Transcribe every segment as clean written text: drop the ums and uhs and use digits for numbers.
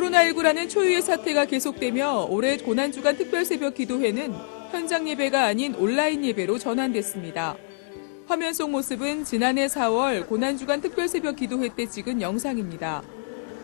코로나19라는 초유의 사태가 계속되며 올해 고난주간 특별새벽 기도회는 현장 예배가 아닌 온라인 예배로 전환됐습니다. 화면 속 모습은 지난해 4월 고난주간 특별새벽 기도회 때 찍은 영상입니다.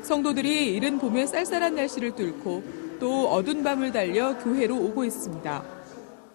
성도들이 이른 봄의 쌀쌀한 날씨를 뚫고 또 어두운 밤을 달려 교회로 오고 있습니다.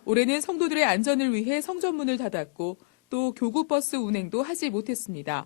올해는 성도들의 안전을 위해 성전문을 닫았고 또 교구버스 운행도 하지 못했습니다.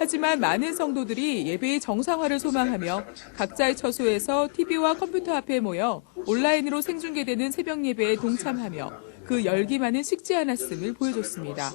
하지만 많은 성도들이 예배의 정상화를 소망하며 각자의 처소에서 TV와 컴퓨터 앞에 모여 온라인으로 생중계되는 새벽 예배에 동참하며 그 열기만은 식지 않았음을 보여줬습니다.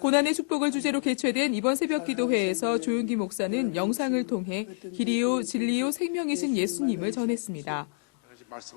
고난의 축복을 주제로 개최된 이번 새벽 기도회에서 조윤기 목사는 영상을 통해 길이요 진리요 생명이신 예수님을 전했습니다.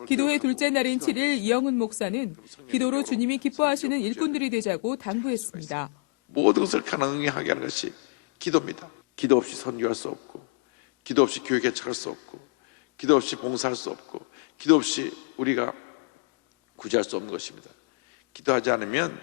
기도회 둘째 날인 7일 이영훈 목사는 기도로 주님이 기뻐하시는 일꾼들이 되자고 당부했습니다. 모든 것을 가능하게 하는 것이 기도입니다. 기도 없이 선교할 수 없고, 기도 없이 교회 개척할 수 없고, 기도 없이 봉사할 수 없고, 기도 없이 우리가 구제할 수 없는 것입니다. 기도하지 않으면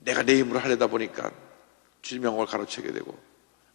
내가 내 힘으로 하려다 보니까 주님의 영광을 가로채게 되고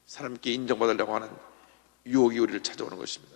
사람께 인정받으려고 하는 유혹이 우리를 찾아오는 것입니다.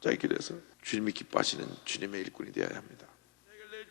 철저히 기도해서 주님이 기뻐하시는 주님의 일꾼이 되어야 합니다.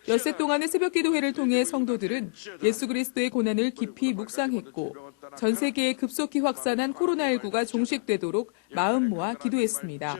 엿새 동안의 새벽 기도회를 통해 성도들은 예수 그리스도의 고난을 깊이 묵상했고 전 세계에 급속히 확산한 코로나19가 종식되도록 마음 모아 기도했습니다.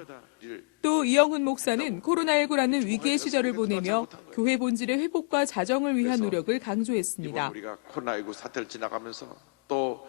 또 이영훈 목사는 코로나19라는 위기의 시절을 보내며 교회 본질의 회복과 자정을 위한 노력을 강조했습니다. 우리가 코로나19 사태를 지나가면서 또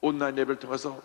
온라인 예배를 통해서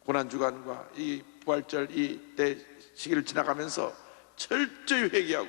고난주간과 이 부활절 이때 시기를 지나가면서 철저히 회개하고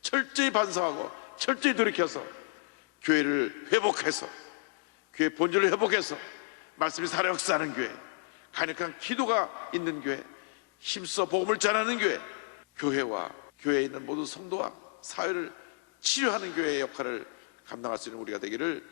철저히 반성하고 철저히 돌이켜서 교회를 회복해서 교회 본질을 회복해서 말씀이 살아 역사하는 교회, 간역한 기도가 있는 교회, 힘써 복음을 전하는 교회, 교회와 교회에 있는 모든 성도와 사회를 치유하는 교회의 역할을 감당할 수 있는 우리가 되기를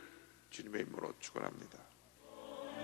주님의 이름으로 축원합니다.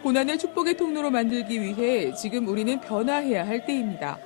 고난을 축복의 통로로 만들기 위해 지금 우리는 변화해야 할 때입니다.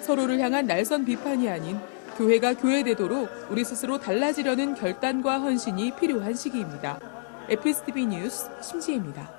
서로를 향한 날선 비판이 아닌 교회가 교회되도록 우리 스스로 달라지려는 결단과 헌신이 필요한 시기입니다. FSTV 뉴스 심지혜입니다.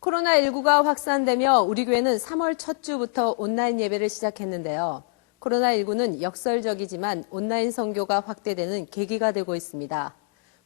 코로나19가 확산되며 우리 교회는 3월 첫 주부터 온라인 예배를 시작했는데요. 코로나19는 역설적이지만 온라인 선교가 확대되는 계기가 되고 있습니다.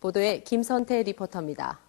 보도에 김선태 리포터입니다.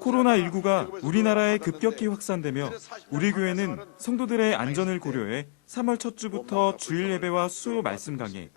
코로나19가 우리나라에 급격히 확산되며 우리 교회는 성도들의 안전을 고려해 3월 첫 주부터 주일 예배와 수요 말씀 강해,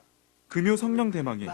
금요 성령 대망회,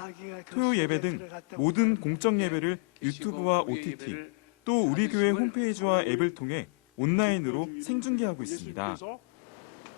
토요 예배 등 모든 공적 예배를 유튜브와 OTT, 또 우리 교회 홈페이지와 앱을 통해 온라인으로 생중계하고 있습니다.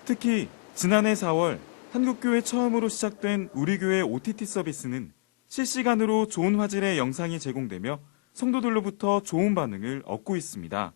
특히 지난해 4월 한국교회 처음으로 시작된 우리 교회 OTT 서비스는 실시간으로 좋은 화질의 영상이 제공되며 성도들로부터 좋은 반응을 얻고 있습니다.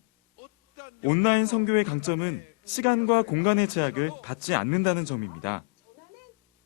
온라인 선교의 강점은 시간과 공간의 제약을 받지 않는다는 점입니다.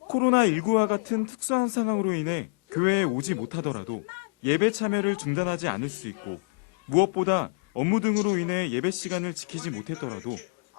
코로나19와 같은 특수한 상황으로 인해 교회에 오지 못하더라도 예배 참여를 중단하지 않을 수 있고 무엇보다 업무 등으로 인해 예배 시간을 지키지 못했더라도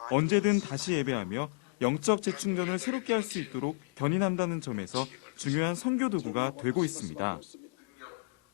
언제든 다시 예배하며 영적 재충전을 새롭게 할 수 있도록 견인한다는 점에서 중요한 선교 도구가 되고 있습니다.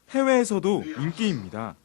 해외에서도 인기입니다.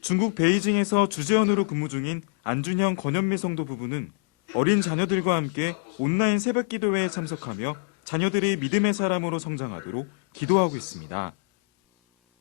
중국 베이징에서 주재원으로 근무 중인 안준형 권현미 성도 부부는 어린 자녀들과 함께 온라인 새벽 기도회에 참석하며 자녀들이 믿음의 사람으로 성장하도록 기도하고 있습니다.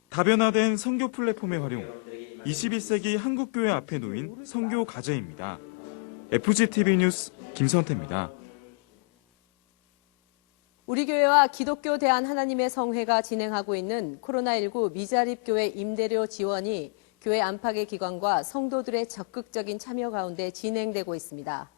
다변화된 선교 플랫폼의 활용, 21세기 한국교회 앞에 놓인 선교 과제입니다. FGTV 뉴스 김선태입니다. 우리 교회와 기독교 대한 하나님의 성회가 진행하고 있는 코로나19 미자립 교회 임대료 지원이 교회 안팎의 기관과 성도들의 적극적인 참여 가운데 진행되고 있습니다.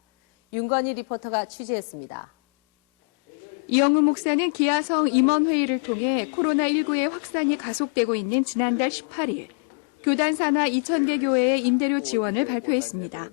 윤건희 리포터가 취재했습니다. 이영훈 목사는 기아성 임원회의를 통해 코로나19의 확산이 가속되고 있는 지난달 18일 교단 산하 2,000개 교회의 임대료 지원을 발표했습니다.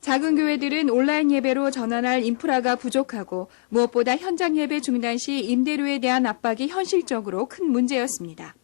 작은 교회들은 온라인 예배로 전환할 인프라가 부족하고 무엇보다 현장 예배 중단 시 임대료에 대한 압박이 현실적으로 큰 문제였습니다.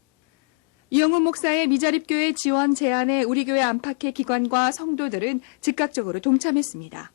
이영훈 목사의 미자립교회 지원 제안에 우리 교회 안팎의 기관과 성도들은 즉각적으로 동참했습니다.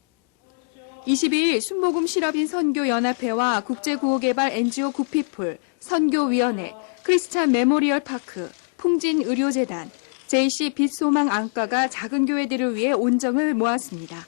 22일 순복음 실업인 선교연합회와 국제구호개발 NGO 구피풀, 선교위원회, 크리스찬 메모리얼 파크, 풍진의료재단, JC 빛소망 안과가 작은 교회들을 위해 온정을 모았습니다.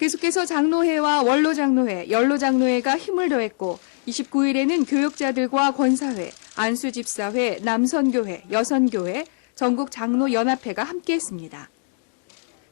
계속해서 장로회와 원로장로회, 연로장로회가 힘을 더했고 29일에는 교역자들과 권사회, 안수집사회, 남선교회, 여선교회, 전국장로연합회가 함께했습니다.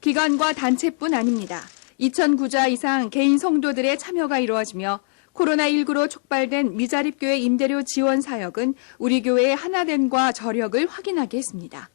기관과 단체뿐 아닙니다. 2,009자 이상 개인 성도들의 참여가 이루어지며 코로나19로 촉발된 미자립교회 임대료 지원 사역은 우리 교회의 하나됨과 저력을 확인하게 했습니다.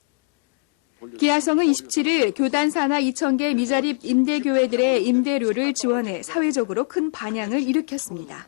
기아성은 27일 교단 산하 2,000개 미자립 임대교회들의 임대료를 지원해 사회적으로 큰 반향을 일으켰습니다.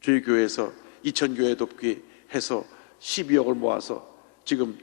저희 교회에서 2,000교회 돕기 해서 12억을 모아서 지금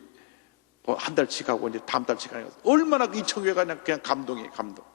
한 달씩 하고 이제 다음 달씩 하고 얼마나 2,000교회가 그냥 감동이에요, 감동.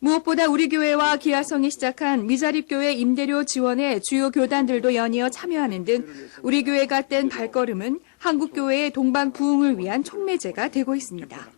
무엇보다 우리 교회와 기아성이 시작한 미자립교회 임대료 지원에 주요 교단들도 연이어 참여하는 등 우리 교회가 뗀 발걸음은 한국교회의 동반 부흥을 위한 촉매제가 되고 있습니다.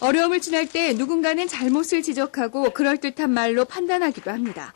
어려움을 지날 때 누군가는 잘못을 지적하고 그럴듯한 말로 판단하기도 합니다.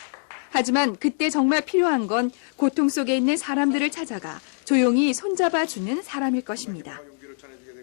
하지만 그때 정말 필요한 건 고통 속에 있는 사람들을 찾아가 조용히 손잡아주는 사람일 것입니다.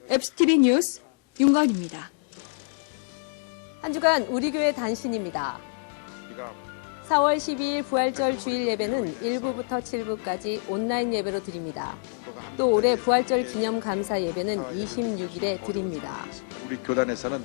FCTV 뉴스 윤건입니다. 한 주간 우리 교회 단신입니다. 4월 12일 부활절 주일 예배는 1부부터 7부까지 온라인 예배로 드립니다. 또 올해 부활절 기념 감사 예배는 26일에 드립니다. 우리 교단에서는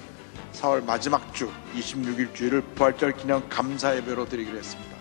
4월 마지막 주 26일 주일을 부활절 기념 감사 예배로 드리기로 했습니다.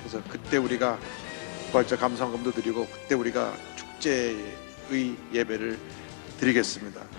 그래서 그때 우리가 부활절 감사헌금도 드리고 그때 우리가 축제의 예배를 드리겠습니다.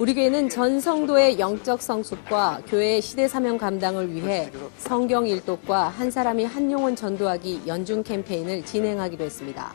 우리 교회는 전 성도의 영적 성숙과 교회의 시대 사명 감당을 위해 성경 일독과 한 사람이 한 영혼 전도하기 연중 캠페인을 진행하기로 했습니다.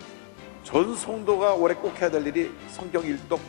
전 성도가 올해 꼭 해야 될 일이 성경 일독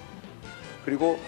그리고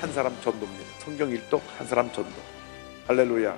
한 사람 전도입니다. 성경 일독 한 사람 전도. 할렐루야.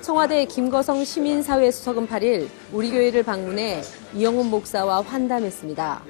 청와대 김거성 시민사회 수석은 8일 우리 교회를 방문해 이영훈 목사와 환담했습니다.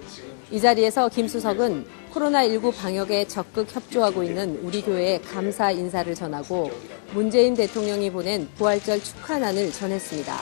이 자리에서 김 수석은 코로나19 방역에 적극 협조하고 있는 우리 교회에 감사 인사를 전하고 문재인 대통령이 보낸 부활절 축하난을 전했습니다.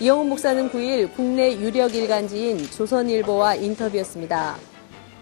이영훈 목사는 9일 국내 유력 일간지인 조선일보와 인터뷰했습니다.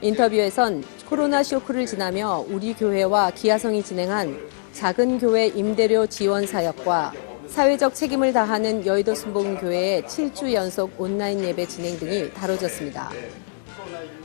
인터뷰에선 코로나 쇼크를 지나며 우리 교회와 기아성이 진행한 작은 교회 임대료 지원 사역과 사회적 책임을 다하는 여의도 순복음교회의 7주 연속 온라인 예배 진행 등이 다뤄졌습니다.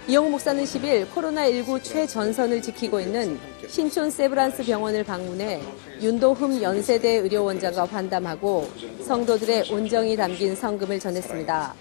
이영훈 목사는 10일 코로나19 최전선을 지키고 있는 신촌 세브란스 병원을 방문해 윤도흠 연세대 의료원장과 환담하고 성도들의 온정이 담긴 성금을 전했습니다.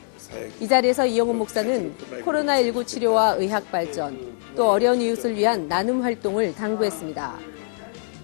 이 자리에서 이영훈 목사는 코로나19 치료와 의학 발전, 또 어려운 이웃을 위한 나눔 활동을 당부했습니다.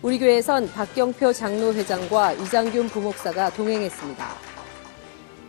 우리 교회에선 박경표 장로회장과 이장균 부목사가 동행했습니다.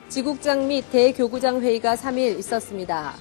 지국장 및 대교구장 회의가 3일 있었습니다.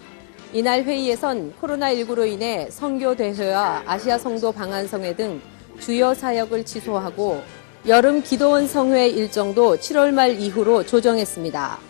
이날 회의에선 코로나19로 인해 선교대회와 아시아 성도 방한성회 등 주요 사역을 취소하고 여름 기도원 성회 일정도 7월 말 이후로 조정했습니다.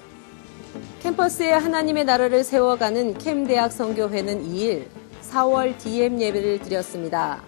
캠퍼스에 하나님의 나라를 세워가는 캠대학 선교회는 2일 4월 DM 예배를 드렸습니다.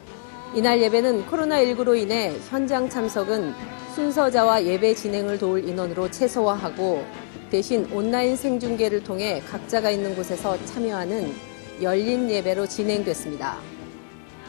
이날 예배는 코로나19로 인해 현장 참석은 순서자와 예배 진행을 도울 인원으로 최소화하고 대신 온라인 생중계를 통해 각자가 있는 곳에서 참여하는 열린 예배로 진행됐습니다.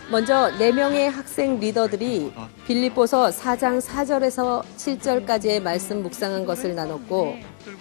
먼저 4명의 학생 리더들이 빌립보서 4장 4절에서 7절까지의 말씀 묵상한 것을 나눴고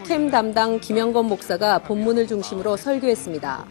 캠 담당 김영건 목사가 본문을 중심으로 설교했습니다.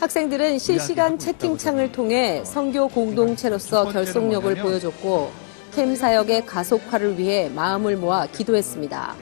학생들은 실시간 채팅창을 통해 선교 공동체로서 결속력을 보여줬고 캠 사역의 가속화를 위해 마음을 모아 기도했습니다.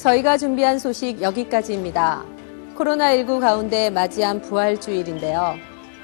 저희가 준비한 소식 여기까지입니다. 코로나19 가운데 맞이한 부활주일인데요.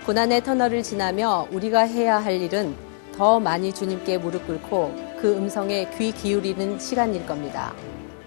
고난의 터널을 지나며 우리가 해야 할 일은 더 많이 주님께 무릎 꿇고 그 음성에 귀 기울이는 시간일 겁니다.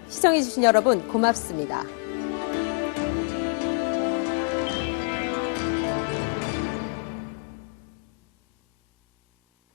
시청해주신 여러분 고맙습니다.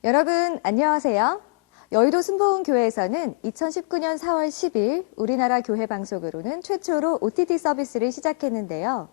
여러분 안녕하세요. 여의도 순복음교회에서는 2019년 4월 10일 우리나라 교회 방송으로는 최초로 OTT 서비스를 시작했는데요.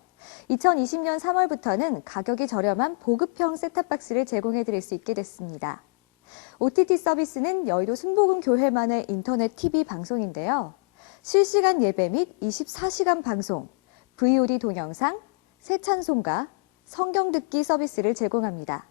2020년 3월부터는 가격이 저렴한 보급형 셋탑박스를 제공해드릴 수 있게 됐습니다. OTT 서비스는 여의도 순복음교회만의 인터넷 TV 방송인데요. 실시간 예배 및 24시간 방송, VOD 동영상, 새 찬송가, 성경 듣기 서비스를 제공합니다.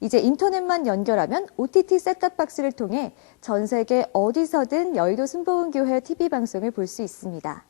이제 인터넷만 연결하면 OTT 셋탑박스를 통해 전 세계 어디서든 여의도 순복음교회 TV 방송을 볼 수 있습니다.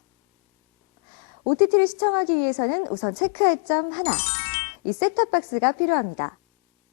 OTT를 시청하기 위해서는 우선 체크할 점 하나, 이 셋탑박스가 필요합니다.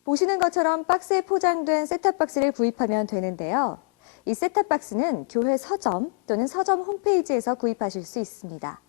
보시는 것처럼 박스에 포장된 셋탑박스를 구입하면 되는데요. 이 셋탑박스는 교회 서점 또는 서점 홈페이지에서 구입하실 수 있습니다.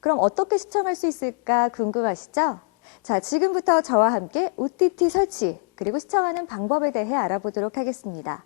그럼 어떻게 시청할 수 있을까 궁금하시죠? 자, 지금부터 저와 함께 OTT 설치 그리고 시청하는 방법에 대해 알아보도록 하겠습니다.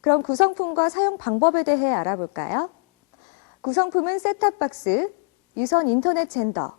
그럼 구성품과 사용 방법에 대해 알아볼까요? 구성품은 셋탑박스, 유선 인터넷 젠더,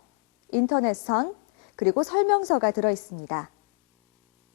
인터넷선, 그리고 설명서가 들어있습니다.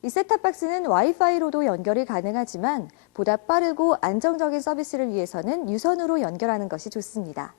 이 셋탑박스는 와이파이로도 연결이 가능하지만 보다 빠르고 안정적인 서비스를 위해서는 유선으로 연결하는 것이 좋습니다.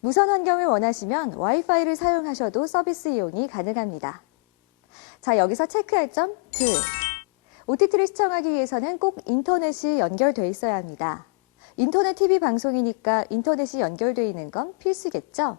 무선 환경을 원하시면 와이파이를 사용하셔도 서비스 이용이 가능합니다. 자, 여기서 체크할 점 둘. OTT를 시청하기 위해서는 꼭 인터넷이 연결돼 있어야 합니다. 인터넷 TV 방송이니까 인터넷이 연결돼 있는 건 필수겠죠?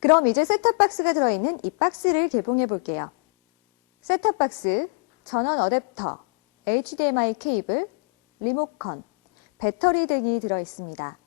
그럼 이제 셋탑박스가 들어있는 이 박스를 개봉해 볼게요. 셋탑박스, 전원 어댑터, HDMI 케이블, 리모컨, 배터리 등이 들어있습니다.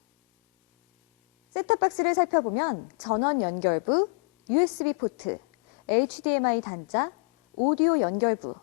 셋탑박스를 살펴보면 전원 연결부, USB 포트, HDMI 단자, 오디오 연결부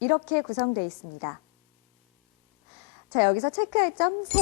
이렇게 구성되어 있습니다. 자, 여기서 체크할 점 셋.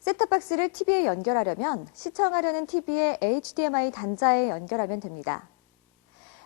셋탑박스를 TV에 연결하려면 시청하려는 TV의 HDMI 단자에 연결하면 됩니다.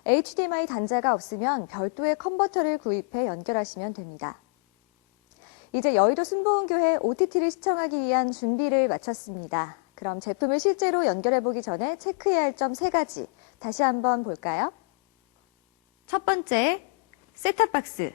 HDMI 단자가 없으면 별도의 컨버터를 구입해 연결하시면 됩니다. 이제 여의도 순복음교회 OTT를 시청하기 위한 준비를 마쳤습니다. 그럼 제품을 실제로 연결해보기 전에 체크해야 할 점 3가지 다시 한번 볼까요? 첫 번째, 셋탑박스.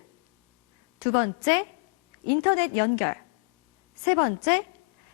두 번째, 인터넷 연결. 세 번째,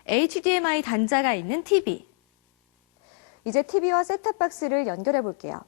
HDMI 단자가 있는 TV. 이제 TV와 셋탑박스를 연결해 볼게요.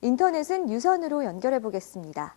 인터넷은 유선으로 연결해 보겠습니다.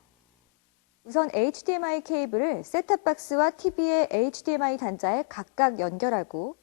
우선 HDMI 케이블을 셋탑박스와 TV의 HDMI 단자에 각각 연결하고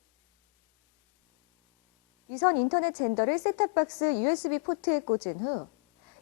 유선 인터넷 젠더를 셋탑박스 USB 포트에 꽂은 후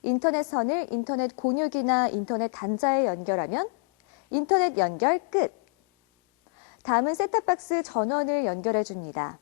인터넷 선을 인터넷 공유기나 인터넷 단자에 연결하면 인터넷 연결 끝! 다음은 셋탑박스 전원을 연결해 줍니다.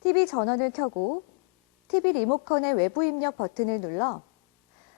TV 전원을 켜고 TV 리모컨의 외부 입력 버튼을 눌러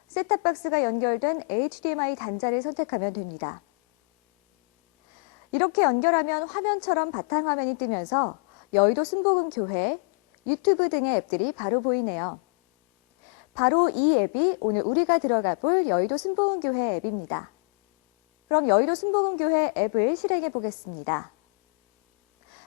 셋탑박스가 연결된 HDMI 단자를 선택하면 됩니다. 이렇게 연결하면 화면처럼 바탕화면이 뜨면서 여의도 순복음교회, 유튜브 등의 앱들이 바로 보이네요. 바로 이 앱이 오늘 우리가 들어가 볼 여의도 순복음교회 앱입니다. 그럼 여의도 순복음교회 앱을 실행해 보겠습니다.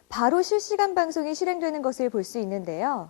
바로 실시간 방송이 실행되는 것을 볼 수 있는데요.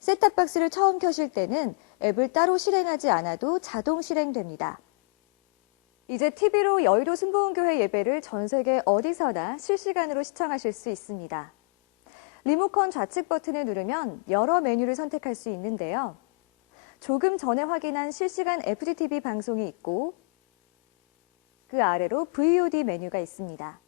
셋탑박스를 처음 켜실 때는 앱을 따로 실행하지 않아도 자동 실행됩니다. 이제 TV로 여의도 순복음교회 예배를 전 세계 어디서나 실시간으로 시청하실 수 있습니다. 리모컨 좌측 버튼을 누르면 여러 메뉴를 선택할 수 있는데요. 조금 전에 확인한 실시간 FGTV 방송이 있고 그 아래로 VOD 메뉴가 있습니다.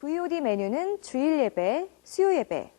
VOD 메뉴는 주일 예배, 수요 예배,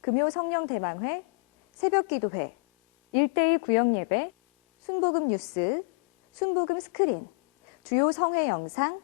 금요 성령 대망회, 새벽 기도회, 1:1 구역 예배, 순복음 뉴스, 순복음 스크린, 주요 성회 영상,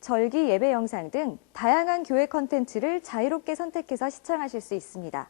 절기 예배 영상 등 다양한 교회 컨텐츠를 자유롭게 선택해서 시청하실 수 있습니다.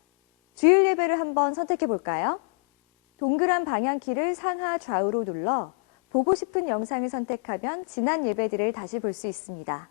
주일 예배를 한번 선택해 볼까요? 동그란 방향키를 상하 좌우로 눌러 보고 싶은 영상을 선택하면 지난 예배들을 다시 볼 수 있습니다.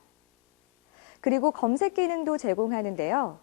그리고 검색 기능도 제공하는데요.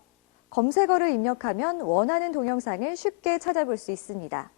검색어를 입력하면 원하는 동영상을 쉽게 찾아볼 수 있습니다.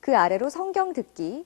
그 아래로 성경 듣기,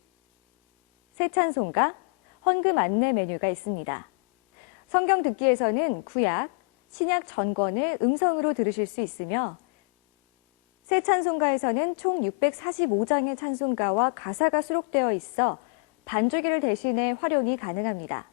새 찬송가, 헌금 안내 메뉴가 있습니다. 성경 듣기에서는 구약, 신약 전권을 음성으로 들으실 수 있으며 새 찬송가에서는 총 645장의 찬송가와 가사가 수록되어 있어 반주기를 대신해 활용이 가능합니다.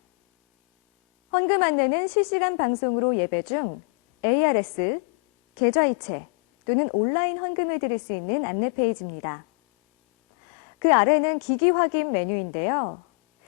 헌금 안내는 실시간 방송으로 예배 중 ARS, 계좌이체 또는 온라인 헌금을 드릴 수 있는 안내 페이지입니다. 그 아래는 기기 확인 메뉴인데요.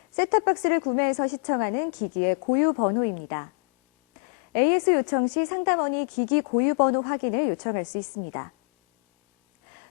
셋탑박스를 구매해서 시청하는 기기의 고유 번호입니다. AS 요청 시 상담원이 기기 고유 번호 확인을 요청할 수 있습니다.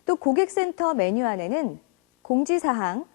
또 고객센터 메뉴 안에는 공지사항,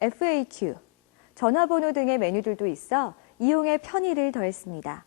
FAQ, 전화번호 등의 메뉴들도 있어 이용의 편의를 더했습니다.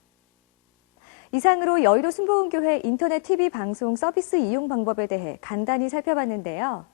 이상으로 여의도 순복음교회 인터넷 TV 방송 서비스 이용 방법에 대해 간단히 살펴봤는데요.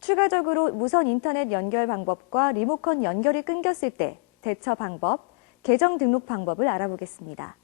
추가적으로 무선 인터넷 연결 방법과 리모컨 연결이 끊겼을 때 대처 방법, 계정 등록 방법을 알아보겠습니다.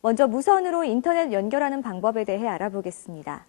먼저 무선으로 인터넷 연결하는 방법에 대해 알아보겠습니다.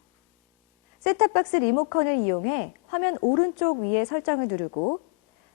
셋탑박스 리모컨을 이용해 화면 오른쪽 위에 설정을 누르고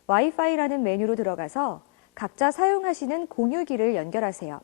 와이파이라는 메뉴로 들어가서 각자 사용하시는 공유기를 연결하세요.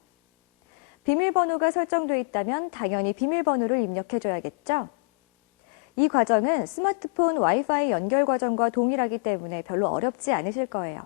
비밀번호가 설정돼 있다면 당연히 비밀번호를 입력해줘야겠죠? 이 과정은 스마트폰 와이파이 연결 과정과 동일하기 때문에 별로 어렵지 않으실 거예요.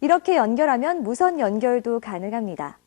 이렇게 연결하면 무선 연결도 가능합니다.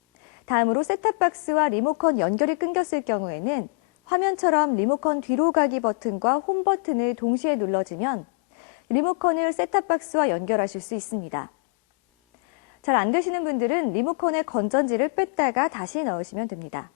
다음으로 셋탑박스와 리모컨 연결이 끊겼을 경우에는 화면처럼 리모컨 뒤로 가기 버튼과 홈 버튼을 동시에 눌러주면 리모컨을 셋탑박스와 연결하실 수 있습니다. 잘 안 되시는 분들은 리모컨의 건전지를 뺐다가 다시 넣으시면 됩니다.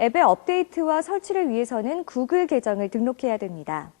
앱의 업데이트와 설치를 위해서는 구글 계정을 등록해야 됩니다.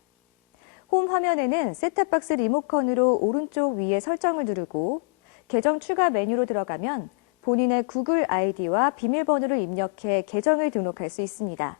홈 화면에는 셋탑박스 리모컨으로 오른쪽 위에 설정을 누르고 계정 추가 메뉴로 들어가면 본인의 구글 아이디와 비밀번호를 입력해 계정을 등록할 수 있습니다.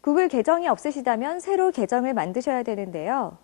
구글 계정이 없으시다면 새로 계정을 만드셔야 되는데요.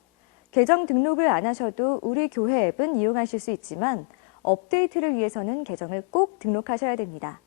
계정 등록을 안 하셔도 우리 교회 앱은 이용하실 수 있지만 업데이트를 위해서는 계정을 꼭 등록하셔야 됩니다.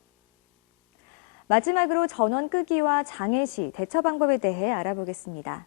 마지막으로 전원 끄기와 장애 시 대처 방법에 대해 알아보겠습니다.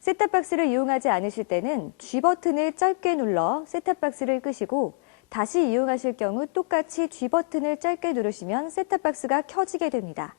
셋탑박스를 이용하지 않으실 때는 G 버튼을 짧게 눌러 셋탑박스를 끄시고 다시 이용하실 경우 똑같이 G 버튼을 짧게 누르시면 셋탑박스가 켜지게 됩니다.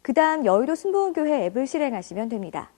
그 다음 여의도 순복음교회 앱을 실행하시면 됩니다.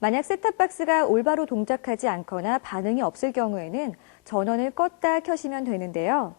만약 셋탑박스가 올바로 동작하지 않거나 반응이 없을 경우에는 전원을 껐다 켜시면 되는데요.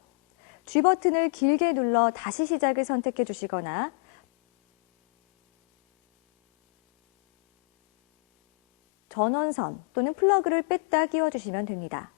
G 버튼을 길게 눌러 다시 시작을 선택해 주시거나 전원선 또는 플러그를 뺐다 끼워주시면 됩니다.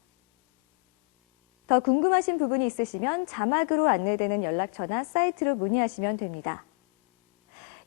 더 궁금하신 부분이 있으시면 자막으로 안내되는 연락처나 사이트로 문의하시면 됩니다.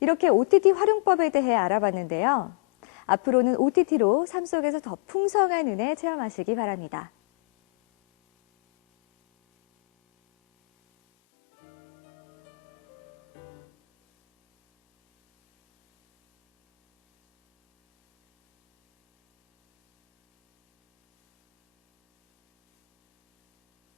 이렇게 OTT 활용법에 대해 알아봤는데요. 앞으로는 OTT로 삶 속에서 더 풍성한 은혜 체험하시기 바랍니다.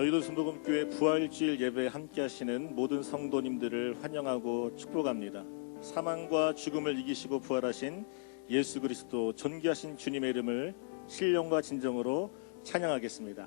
여의도 순복음교회 부활주일 예배에 함께하시는 모든 성도님들을 환영하고 축복합니다. 사망과 죽음을 이기시고 부활하신 예수 그리스도 존귀하신 주님의 이름을 신령과 진정으로 찬양하겠습니다.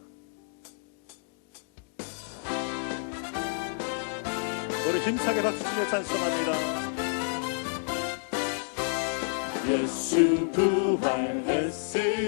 우리 힘차게 박수치며 찬송합니다. 예수 부활했으니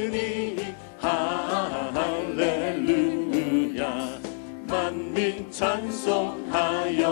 할렐루야 만민 찬송하여라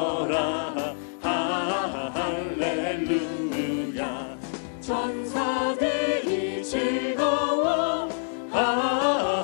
할렐루야 천사들이 즐거워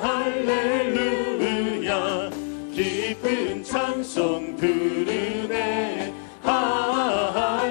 할렐루야 기쁜 찬송 부르네 할렐루야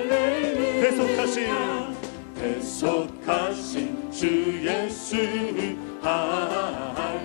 대속하신 주 예수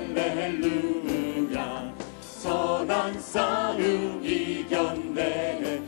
할렐루야 선한 싸움 이겼네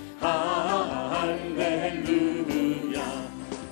할렐루야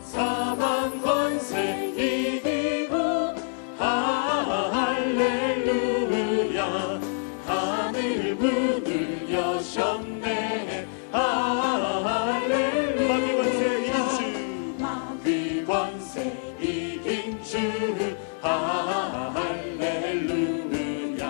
사망 권세 이기고 할렐루야 하늘 문을 여셨네 할렐루야 마귀 권세 이긴 주 할렐루야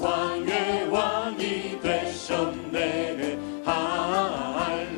왕의 왕이 되셨네 할렐루야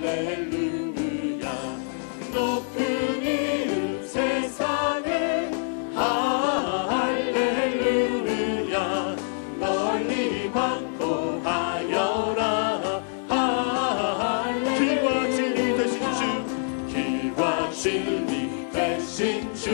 높은 이름 세상에 할렐루야 널리 반포하여라 길과 진리 되신 주 길과 진리 되신 주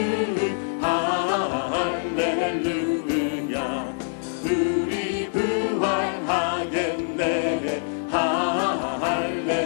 할렐루야 우리 부활하겠네 할렐루야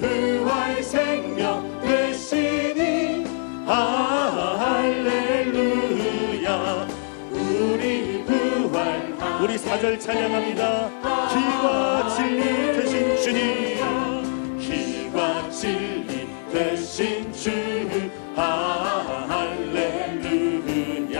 부활 생명 되시니 할렐루야 우리 부활 우리 4절 찬양합니다. 길과 진리 되신 주님 길과 진리 되신 주 할렐루야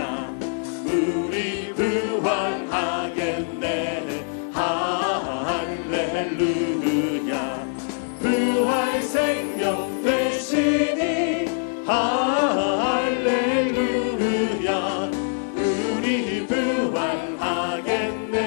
우리 부활하겠네 할렐루야 부활 생명 되시니 할렐루야 우리 부활하겠네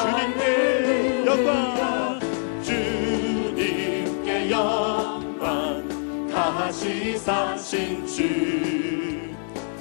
주님께 영광 주님께 영광 다시 사신 주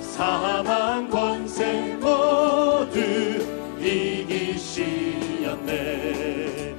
사망 권세 모두 이기시었네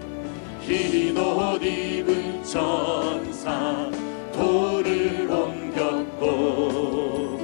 흰 옷 입은 천사 돌을 옮겼고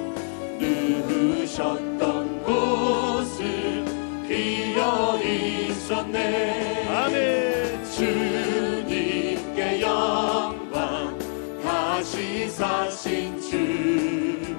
누우셨던 곳을 비어 있었네 아멘 주님께 영광 다시 사신 주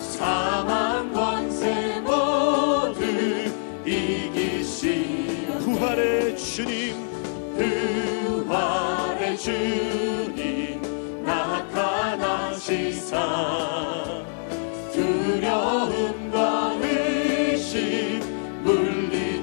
사망 권세 모두 이기시었네 부활의 주님 부활의 주님 나타나시사 두려움과 의심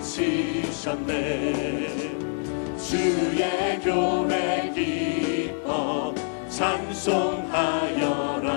물리치셨네 주의 교회 기뻐 찬송하여라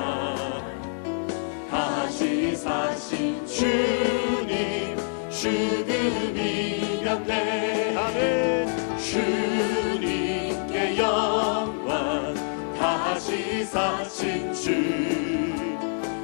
다시 사신 주님 죽음 이겼네 아멘 주님께 영광 다시 사신 주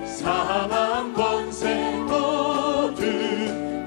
사망 권세 모두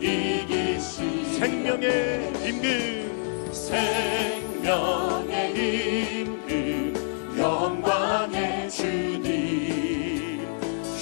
이기시 생명의 임금 생명의 임금 영광의 주님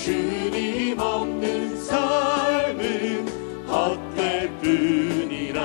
주님 없는 삶은 헛될 뿐이라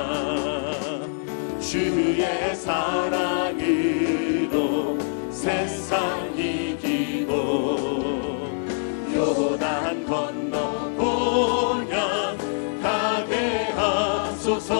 주의 사랑으로 세상 이기고 요단 건너 본향 가게 하소서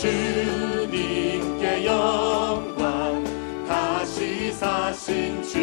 주님께 영광 다시 사신 주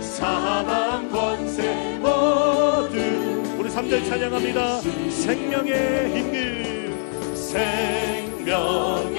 사망 권세 모두 우리 3절 찬양합니다. 생명의 임금, 생명의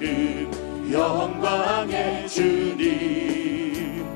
임금, 영광의 주님,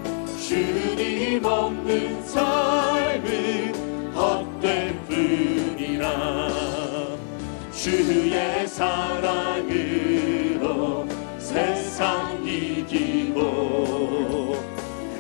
주님 없는 삶은 헛될 뿐이라. 주의 사랑으로 세상 이기고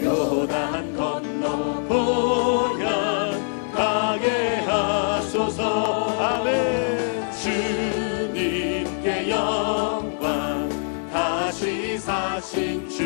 요단 건너 보양 가게 하소서. 아멘. 주님께 영광, 다시 사신 주,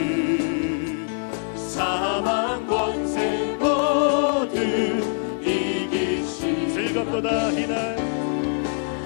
사망 권세 모두 이기시. 즐겁도다 이날,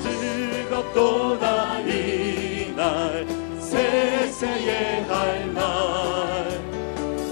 즐겁도다 이날, 세세의 할 말.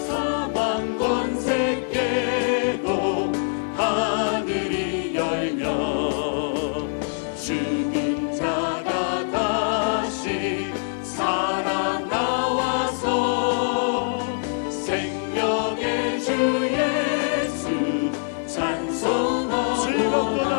사망 권세 깨고 하늘이 열며 죽은 자가 다시 살아나와서 생명의 주 예수 찬송하고. 즐겁도다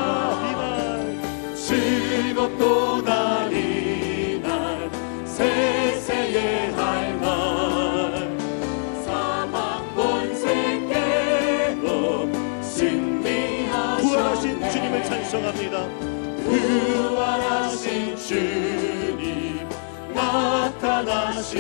이날, 즐겁도다 이날, 세세의 할 말. 사망 권세 깨고 승리하셨네. 부활하신 주님을 찬송합니다. 부활하신 주님 나타나시니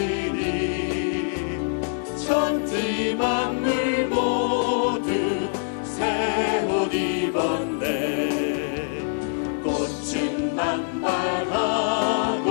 천지 만물 모두 새 옷 입었네. 꽃은 만발하고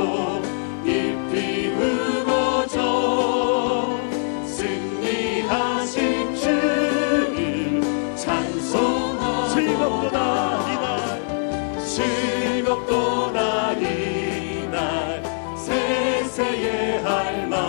잎이 우거져 승리하신 주를 찬송하고. 즐겁도다 이날, 즐겁도다 이날, 세세의 할 말.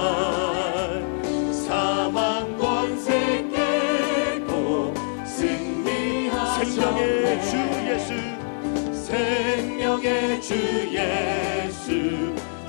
사망 권세 깨고 승리하셨네. 생명의 주 예수, 생명의 주 예수,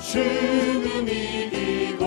죽음 이기고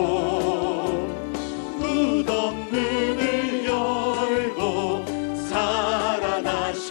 무덤 문을 열고 살아나셨네.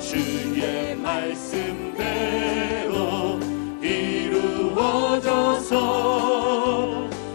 주의 말씀대로 이루어져서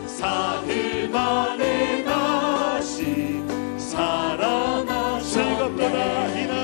사흘 만에 다시 살아나셨네. 즐겁도다 이날,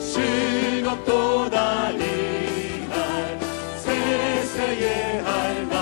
즐겁도다 이날, 세세의 할 말.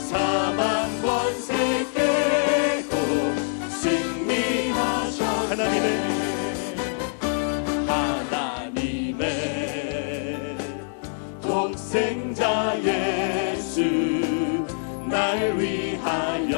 사망 권세 깨고 승리하셨네. 하나님의 독생자 예수 날 위하여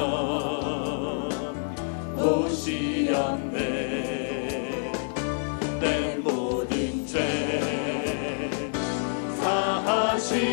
오시었네. 내 모든 죄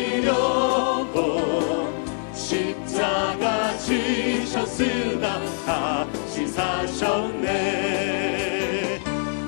사하시려고 십자가 지셨으나 다시 사셨네.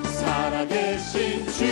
살아계신 주,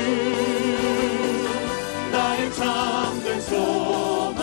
나의 참된 소망,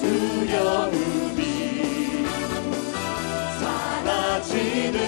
두려움이 사라지네.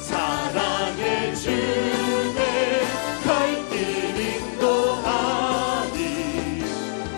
사랑의 주내 갈길 인도하니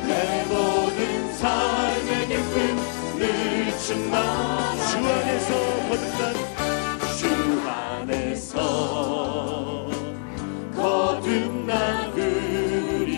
내 모든 삶의 기쁨 늘 충만하네. 주 안에서 거듭난, 주 안에서 거듭난 우리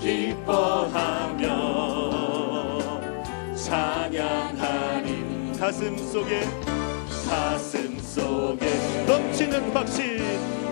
기뻐하며 찬양하리. 가슴 속에 넘치는 확신,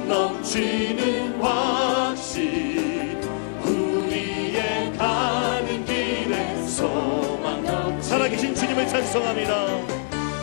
넘치는 확신, 우리의 가는 길에 소망 넘치. 살아계신 주님을 찬송합니다.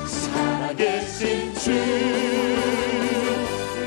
살아계신 주,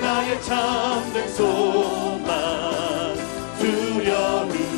나의 참된 소망, 두려움이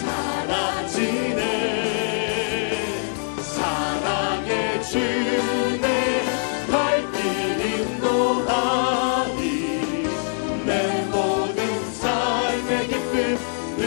사라지네. 사랑의 주내 발길 인도하니 내 모든 삶의 기쁨 늘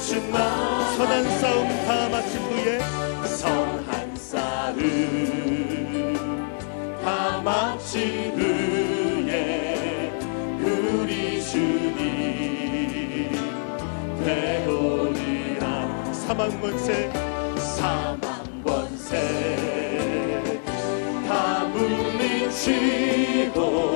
충만. 선한 싸움 다 마친 후에, 선한 싸움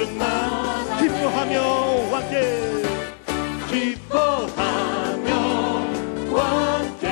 예수만 기뻐하며 함께 기뻐하며 함께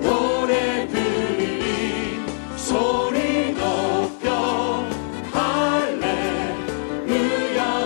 노래 부르리 소리 높여 할렐루야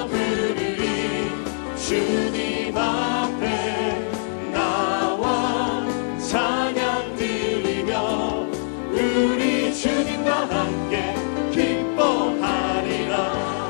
부르리 주님 앞에 나와 찬양 드리며 우리 주님과 함께 기뻐하리라.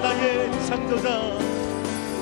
나의 창조자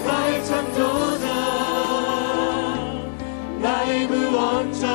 나의 창조자 나의 구원자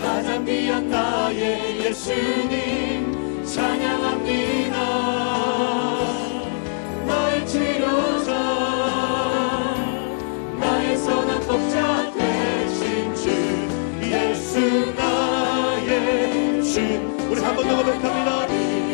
가장 귀한 나의 예수님 찬양합니다. 나의 치료자 나의 선한 복자 되신 주 예수 나의 주. 우리 한 번 더 고백합니다.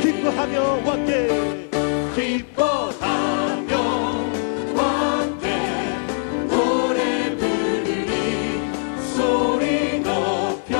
기뻐하며 함께 기뻐하며 함께 노래 부르리 소리 높여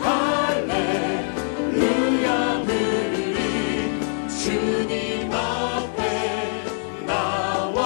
할렐루야 부르리 주님 앞에 나와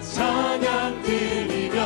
찬양 드리며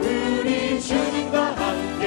우리 주님과 함께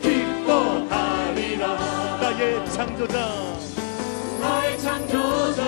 기뻐하리라. 나의 창조자 나의 창조자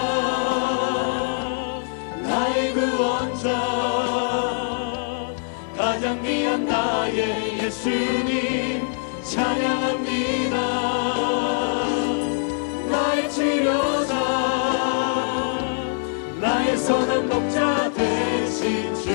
나의 구원자 가장 귀한 나의 예수님 찬양합니다. 나의 치료자 나의 선한 목자 되신 주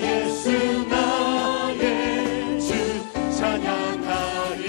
예수 나의 주 찬양하리.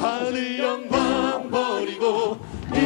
하늘 영광 버리고 이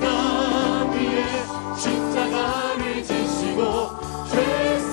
땅 위에 십자가를 지시고 죄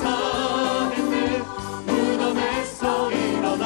사했네. 무덤에서 일어나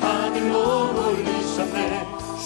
하늘로 올리셨네.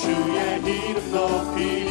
주의 이름 높이리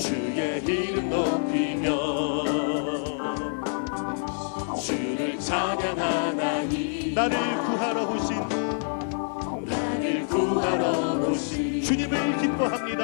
주의 이름 높이며 주를 찬양하나니 나를 구하러 오신 주님을 기뻐합니다.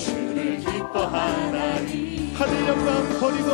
주를 기뻐하나니 하늘 영광 버리고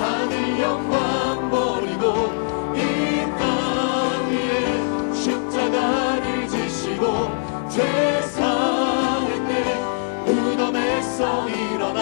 하늘 영광 버리고 이 땅 위에 십자가를 지시고 죄 사했네. 무덤에서 일어나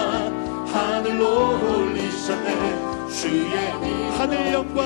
하늘로 올리셨네. 주의 하늘 영광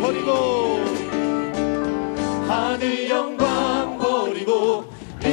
버리고 하늘 영광 버리고 이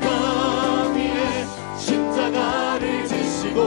땅 위에 십자가를 지시고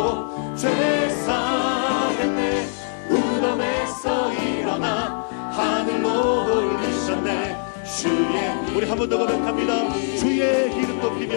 죄 사했네. 무덤에서 일어나 하늘로 올리셨네. 주의 우리 한 번 더 고백합니다. 주의 이름 높이며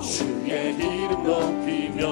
주의 이름 높이며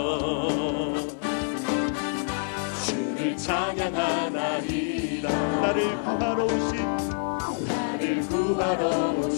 주를 찬양하나이다. 나를 구하러 오신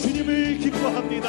주님을 기뻐합니다.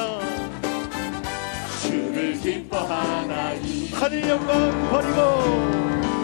주를 기뻐하나이 하늘 영광 버리고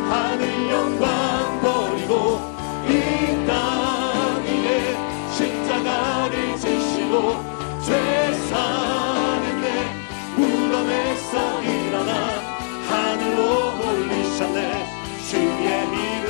하늘 영광 버리고 이 땅 위에 십자가를 지시고 죄 사했네. 무덤에서 일어나 하늘로 올리셨네. 주의 이름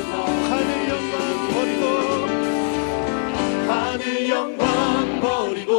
하늘 영광 버리고 하늘 영광 버리고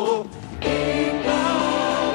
이 땅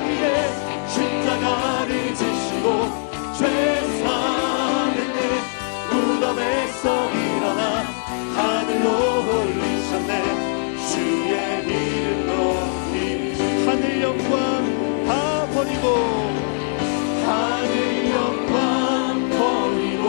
위에 십자가를 지시고 죄 사했네. 무덤에서 일어나 하늘로 올리셨네. 주의 이름 높이 하늘 영광 다 버리고 하늘 영광 버리고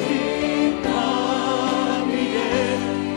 이 땅 위에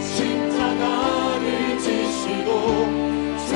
십자가를 지시고 죄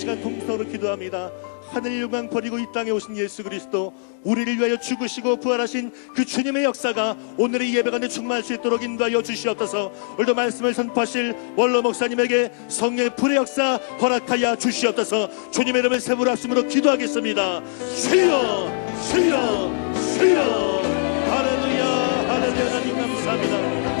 시간 통성으로 기도합니다. 하늘 영광 버리고 이 땅에 오신 예수 그리스도, 우리를 위하여 죽으시고 부활하신 그 주님의 역사가 오늘의 예배 가운데 충만할 수 있도록 인도하여 주시옵소서. 오늘도 말씀을 선포하실 원로 목사님에게 성령의 불의 역사 허락하여 주시옵소서. 주님의 이름을 세 분 합심으로 기도하겠습니다. 주여 주여 주여. 할렐루야 할렐루야. 하나님 감사합니다.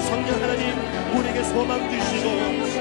성령 하나님, 우리에게 소망 주시고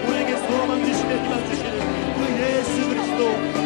우리에게 소망 주시며 희망 주시는 그 예수 그리스도,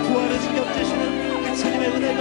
부활의 능력 주시는 그 주님의 은혜가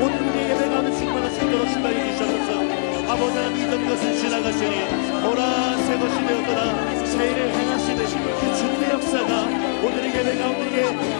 오늘 우리의 예배 가운데 충만할 수 있도록 축복해 주셔서 아버지 하나님, 이전 것은 지나가시니 보라 새 것이 되었도다. 새 일을 행하시듯이 그 주님의 역사가 오늘의 예배 가운데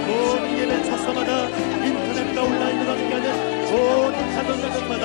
모든 예배 차서마다 인터넷과 온라인으로 함께하는 모든 가정가정마다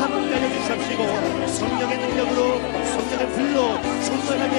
함께하여 주시옵시고 성령의 능력으로 성령의 불로 충만하게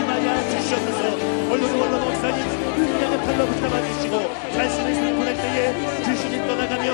임하여 주시옵소서. 오늘도 원로 목사님 은혜의 팔로 붙잡아 주시고 말씀을 선포할 때에 귀신이 떠나가며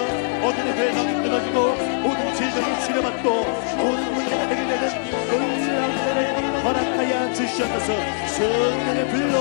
어둠의 괴력이 끊어지고 모든 질병이 치료받고 모든 문제가 해결되는 놀라운 은혜를 허락하여 주시옵소서. 성령의 불로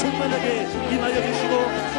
충만하게 임하여 주시고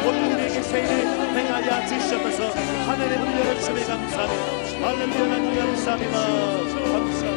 오늘 우리에게 세일을 행하여 주시옵소서. 하늘의 문을 열어주심에 감사합니다. 할렐루야. 하나님 감사합니다. 감사합니다.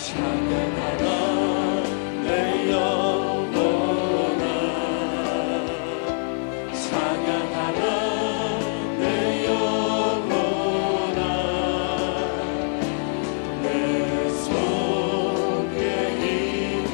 찬양하라 내 영혼아, 찬양하라 내 영혼아, 내 속에 있는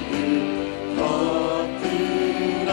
것들아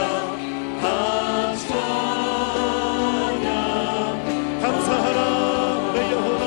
다 찬양. 감사하라 내 영혼아,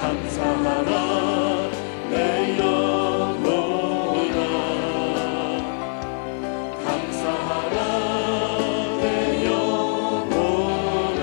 감사하라 내 영혼아, 감사하라 내 영혼아,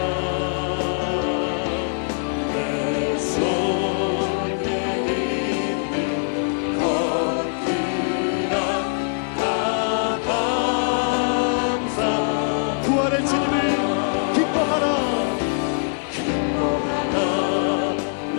내 속에 있는 것들아 다 감사. 부활의 주님을 기뻐하라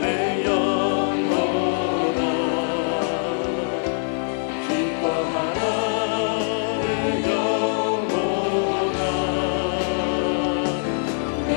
내 영혼아, 기뻐하라 내 영혼아, 내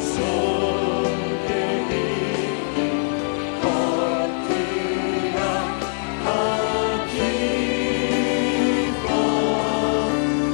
속에 있는 것들아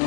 다 기뻐하라.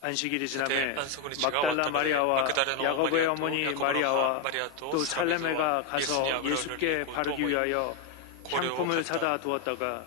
안식일이 지나매 안소근이 지가 막달라 왔다가 마리아와 막다레나 야고보의 마리아도 어머니 야고보와 마리아와 마리아도 또 사람이 살레메가 도와 가서 예수님 예수께 아브라함을 바르기 믿고 위하여 고려로 향품을 갔다. 사다 두었다가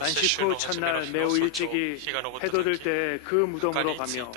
안식 세시로 후 첫날 매우 하지메로 일찍이 희가 넘었다 해돋을 기 때 그 무덤으로 가며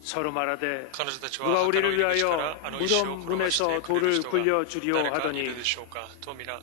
서로 말하되 누가 우리를 위하여 무덤 문에서 돌을 굴려주리오 하더니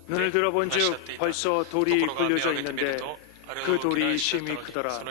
눈을 들어본즉 벌써 돌이 굴려져 있는데 그 돌이 심히 크더라.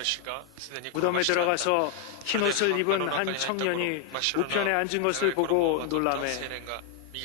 무덤에 들어가서 흰옷을 입은 한 청년이 우편에 앉은 것을 보고 놀라매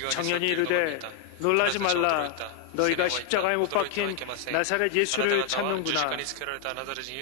청년이 이르되 놀라지 말라. 너희가 십자가에 못 박힌 나사렛 예수를 찾는구나.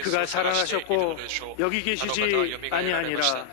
그가 살아나셨고 여기 계시지 아니하니라.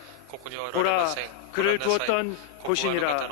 보라, 그를 두었던 곳이니라.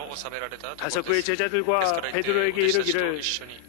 가서 그의 제자들과 베드로에게 이르기를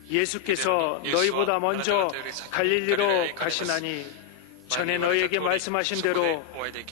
예수께서 너희보다 먼저 갈릴리로 가시나니 전에 너희에게 말씀하신 대로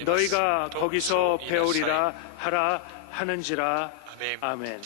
너희가 거기서 배우리라 하라 하는지라. 아멘.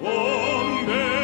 원대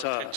인도하사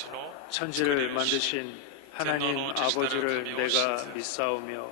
천지를 만드신 하나님 아버지를 내가 믿사오며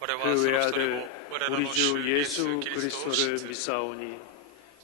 그 외아들 우리 주 예수 그리스도를 믿사오니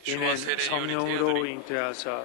이는 성령으로 잉태하사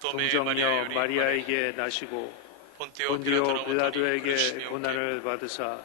동정녀 마리아에게 나시고 본디오 빌라도에게 고난을 받으사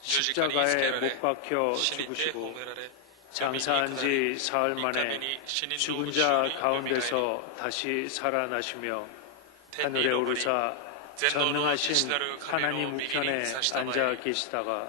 십자가에 못 박혀 죽으시고 장사한 지 사흘 만에 죽은 자 가운데서 다시 살아나시며 하늘에 오르사 전능하신 하나님 우편에 앉아 계시다가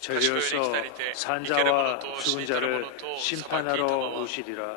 저리로서 산자와 죽은 자를 심판하러 오시리라.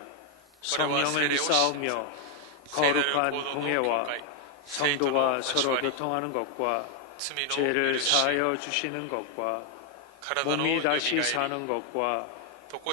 성령을 믿사오며 거룩한 공예와 성도가 서로 교통하는 것과 죄를 사하여 주시는 것과 몸이 다시 사는 것과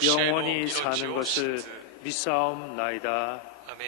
영원히 사는 것을 믿사옵나이다.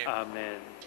아멘.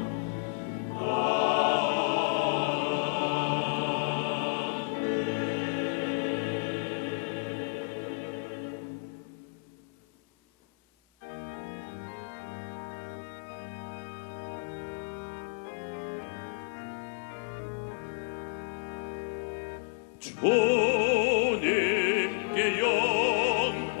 주님께 영광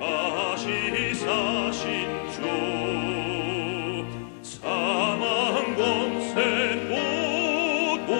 다시 사신 주 사망 권세 모두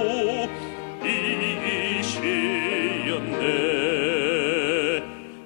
이기시었네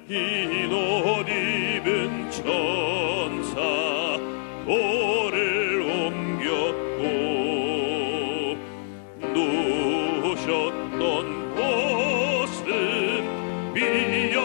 흰 옷 입은 천사 돌을 옮겼고 누우셨던 곳은 비어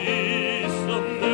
있었네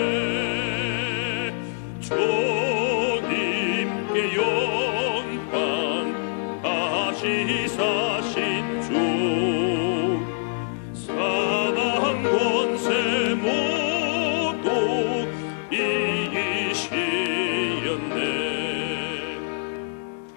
주님께 영광 다시 사신 주 사망 권세 모두 이기시었네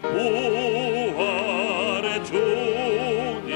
부활의 주님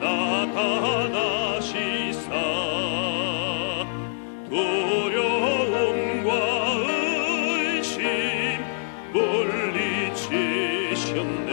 나타나시사 두려움과 의심 물리치셨네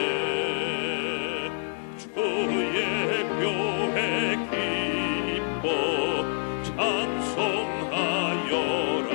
주의 교회 기뻐 찬송하여라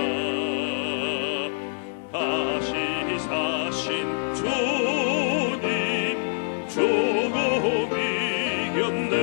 다시 사신 주님 조금 이겼네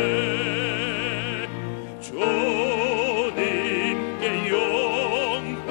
주님께 영광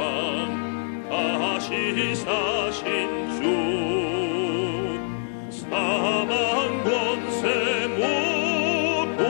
다시 사신 주 사망 권세 모두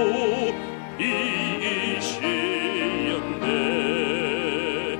이기시었네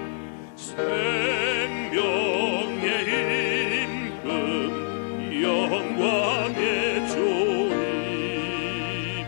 생명의 임금 영광의 주님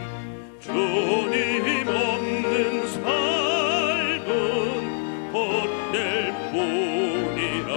주님 없는 삶은 헛될 뿐이라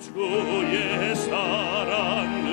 주의 사랑으로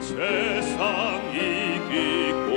세상 이기고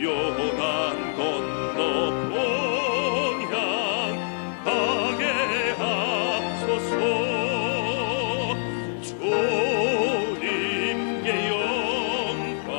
요단 건너 본향 가게 하소서 주님께 영광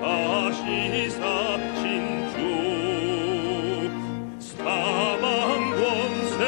다시 사신 주 사망 권세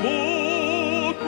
모두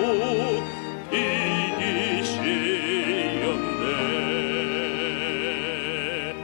이기시었네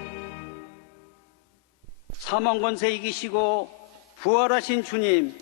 사망 권세 이기시고 부활하신 주님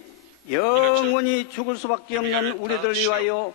영원히 죽을 수밖에 없는 우리들 위하여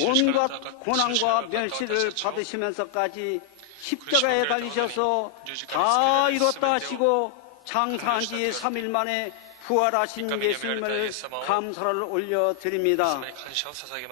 온갖 고난과 멸시를 받으시면서까지 십자가에 달리셔서 다 이뤘다 하시고 장사한 지 3일 만에 부활하신 예수님을 감사를 올려드립니다.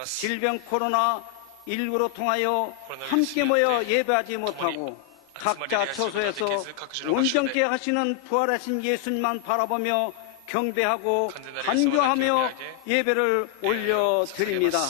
질병 코로나19로 통하여 함께 모여 예배하지 못하고 각자 처소에서 온전케 하시는 부활하신 예수님만 바라보며 경배하고 간구하며 예배를 올려드립니다.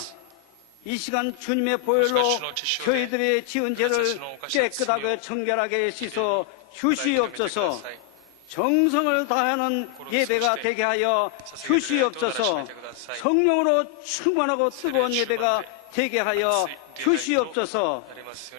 이 시간 주님의 보혈로 저희들의 지은 죄를 깨끗하게 정결하게 씻어 주시옵소서. 정성을 다하는 예배가 되게 하여 주시옵소서. 성령으로 충만하고 뜨거운 예배가 되게 하여 주시옵소서.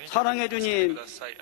사랑해 주님,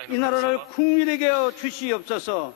이 나라를 국민에게 하여 주시옵소서.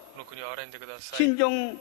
진정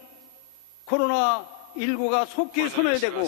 코로나19가 속히 소멸되고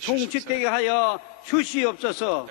종식되게 하여 주시옵소서.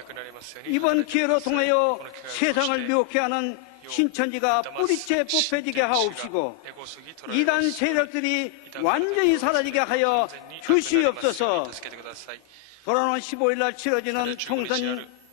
이번 기회로 통하여 세상을 미혹해 하는 신천지가 뿌리째 뽑혀지게 하옵시고 이단 세력들이 완전히 사라지게 하여 주시옵소서. 돌아오는 15일 날 치러지는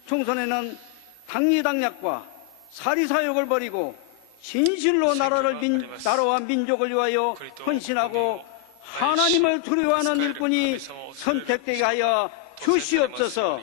총선에는 당리당략과 사리사욕을 버리고 진실로 나라와 민족을 위하여 헌신하고 하나님을 두려워하는 일꾼이 선택되게 하여 주시옵소서.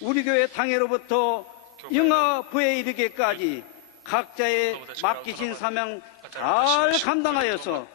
우리 교회 당회로부터 영화부에 이르기까지 각자의 맡기신 사명 잘 감당하여서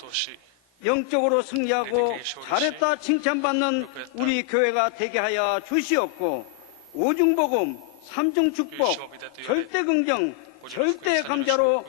영적으로 승리하고 잘했다 칭찬받는 우리 교회가 되게 하여 주시옵고 오중복음, 삼중축복, 절대긍정, 절대감사로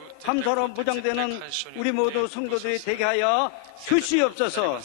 무장되는 우리 모두 성도들이 되게 하여 주시옵소서.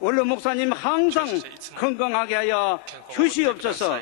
원로 목사님 항상 건강하게 하여 주시옵소서.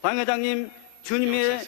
당회장님 주님의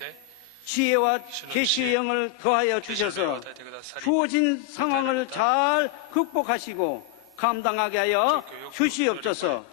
지혜와 계시의 영을 더하여 주셔서 주어진 상황을 잘 극복하시고 감당하게 하여 주시옵소서.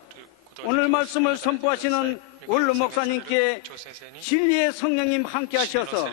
오늘 말씀을 선포하시는 원로 목사님께 진리의 성령님 함께 하셔서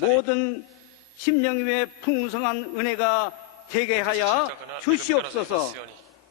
모든 심령 위에 풍성한 은혜가 되게 하여 주시옵소서.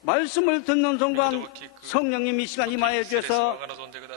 말씀을 듣는 순간 성령님 이 시간 임하여 주셔서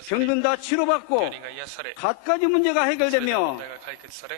병든 다 치료받고 갖가지 문제가 해결되며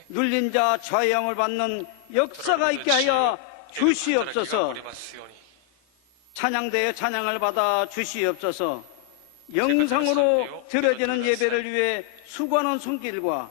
눌린 자 좌영을 받는 역사가 있게 하여 주시옵소서. 찬양대에 찬양을 받아 주시옵소서. 영상으로 드려지는 예배를 위해 수고하는 손길과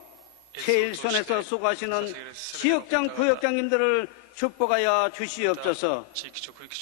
세일선에서 수고하시는 지역장 구역장님들을 축복하여 주시옵소서.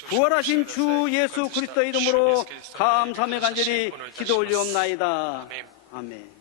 부활하신 주 예수 그리스도 이름으로 감사하며 간절히 기도 올리옵나이다. 아멘.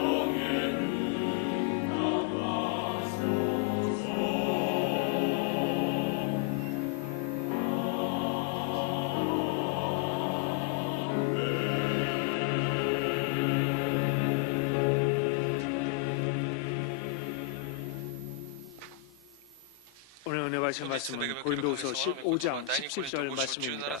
오늘 은혜 받으실 말씀은 고린도후서 15장 17절 말씀입니다.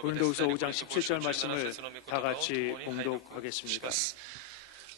고린도후서 5장 17절 말씀을 다 같이 봉독하겠습니다.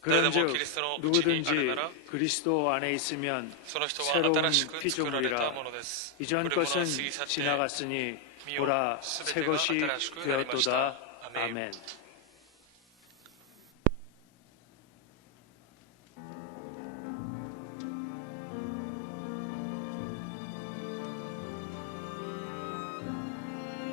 그런즉 누구든지 그리스도 안에 있으면 새로운 피조물이라. 이전 것은 지나갔으니 보라 새 것이 되었도다. 아멘.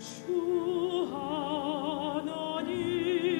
주 하나님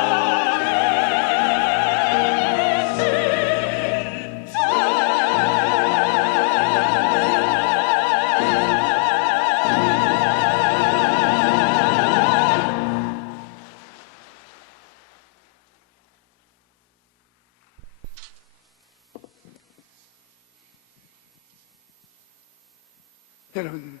여러분,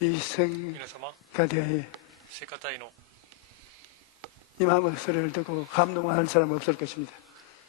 이 성가 대회에 聖歌隊の 이 마음의 소리를 듣고 감동하는 사람 없을 것입니다.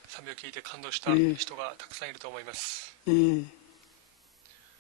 賛美を聞いて感動した人がたくさんいると思います。 이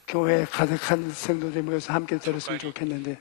교회에 가득한 성도들이 모여서 함께 들었으면 좋겠는데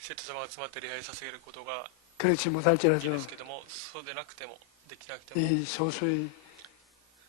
生徒様が集まって礼拝させることが 그렇지 いい 못할지라도 ですけども、そうでなくてもできなくても 이 소수의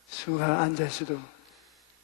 수가 앉아있어도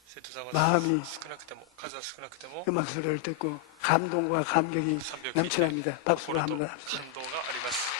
生徒様が 마음이 少なくても数は少なくても 음악 소리를 듣고 감동과 감격이 賛美を聞いて 넘쳐납니다. 박수로 心と 한번 感 합시다. 動があります。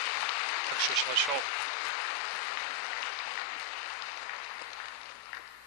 拍手をしましょう。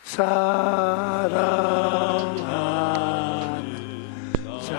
사랑하는 자여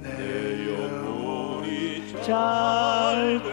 내 영혼이 잘됨같이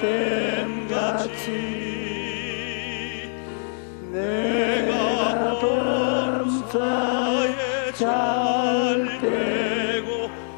내가 범사에 잘되고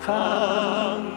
강건하기를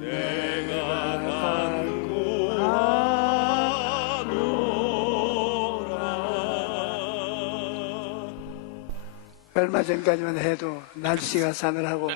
내가 얼마 전까지만 해도 날씨가 싸늘하고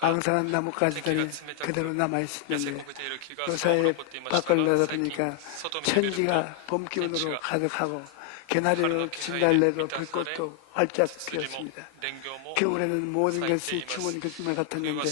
앙상한 나뭇가지들이 그대로 남아있었는데 요사이 밖을 내다보니까 천지가 봄 기운으로 가득하고 개나리로 진달래도 불꽃도 활짝 피었습니다. 겨울에는 모든 것이 추운 것만 같았는데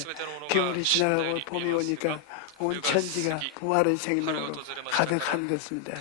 겨울이 지나가고 봄이 오니까 온 천지가 부활의 생명으로 가득한 것입니다.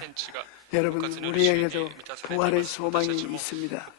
여러분, 우리에게도 부활의 소망이 있습니다.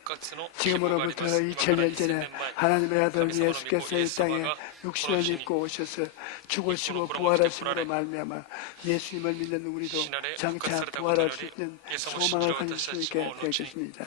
지금으로부터 2000년 전에 하나님의 아들 예수께서 이 땅에 육신을 입고 오셔서 죽으시고 부활하심으로 말미암아 예수님을 믿는 우리도 장차 부활할 수 있는 소망을 가질 수 있게 될 것입니다.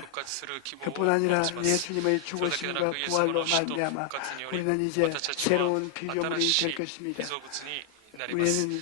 그뿐 아니라 예수님의 죽으심과 부활로 말미암아 우리는 이제 새로운 피조물이 될 것입니다. 우리는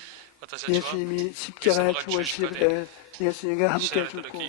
예수님이 십자가에 죽으실 때 예수님과 함께 죽고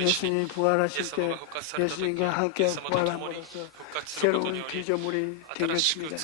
예수님이 부활하실 때 예수님과 함께 부활함으로써 새로운 피조물이 된 것입니다.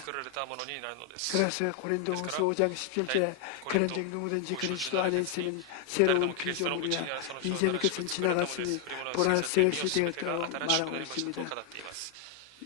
그래서 고린도후서 5장 17절에 그런즉 누구든지 그리스도 안에 있으면 새로운 피조물이라 이제는 것은 지나갔으니 보라 새 것이 되었다고 말하고 있습니다.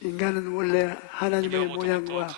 인간은 원래 하나님의 모양과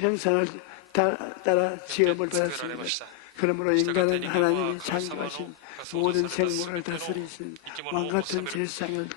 형상을 따라 지음을 받았습니다. 그러므로 인간은 하나님이 창조하신 모든 생물을 다스리신 왕같은 제사장을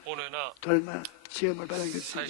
닮아 지음을 받은 것입니다.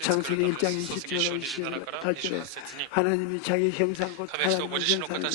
창세기 1장 20절 28절에 하나님이 자기 형상 곧 하나님의 형상대로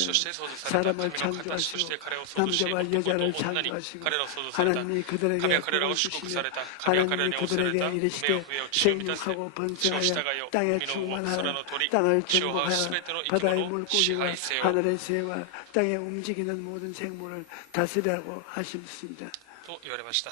사람을 창조하시고 남자와 여자를 창조하시고 하나님이 그들에게 복을 주시며 하나님이 그들에게 이르시되 생육하고 번성하여 땅에 충만하라 땅을 정복하여 바다의 물고기와 하늘의 새와 땅에 움직이는 모든 생물을 다스리라고 하셨습니다.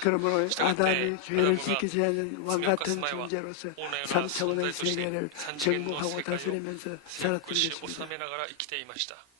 그러므로 아담이 죄를 짓기 전에는 왕같은 존재로서 3차원의 세계를 정복하고 다스리면서 살았던 것입니다.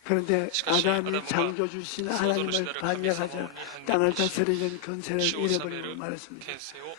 그런데 아담이 창조 주신 하나님을 반역하자 땅을 다스리는 권세를 잃어버리고 말았습니다.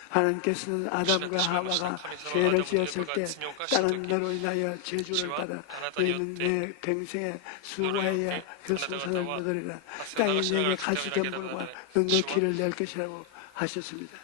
하나님께서는 아담과 하와가 죄를 지었을 때 땅은 너로 인하여 저주를 받아 너희는 내 평생에 수고하여야 그 소산을 얻으리라. 땅이 내게 가시덤불과 은거키를 낼 것이라고 하셨습니다.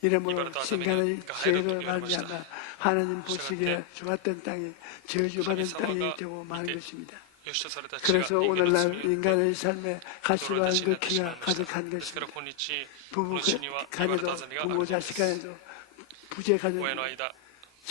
이러므로 인간의 죄를 말미암아 하나님 보시기에 좋았던 땅이 저주받은 땅이 되고 마는 것입니다. 그래서 오늘날 인간의 삶에 가시와 은거키가 가득한 것입니다. 부부 간에도 부모 자식 간에도 부재 간에도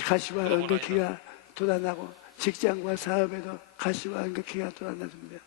가시와 은거키가 돋아나고 직장과 사업에도 가시와 은거키가 돋아납니다.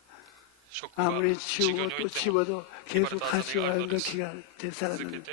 아무리 치우고 또 치워도 계속 가시와 은거키가 되살아납니다.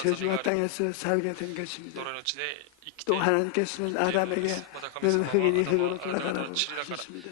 저주와 땅에서 살게 된 것입니다. 또 하나님께서는 아담에게 너는 흙이니 흙으로 돌아가라고 하셨습니다.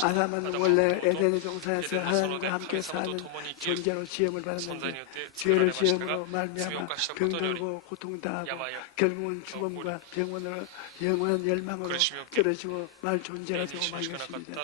아담은 원래 에덴의 동산에서 하나님과 함께 사는 존재로 지음을 받았는데 죄를 지음으로 말미암아 병들고 고통당하고 결국은 죽음과 병원으로 영원한 열망으로 떨어지고 말 존재가 되고 말 것입니다.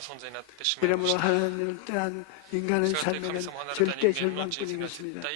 이러므로 하나님을 떠난 인간의 삶에는 절대 절망뿐인 것입니다.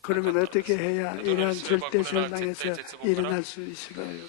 그러면 어떻게 해야 이러한 절대 절망에서 일어날 수 있을까요?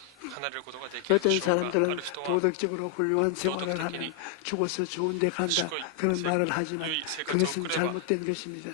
어떤 사람들은 도덕적으로 훌륭한 생활을 하면 죽어서 좋은 데 간다 그런 말을 하지만 그것은 잘못된 것입니다.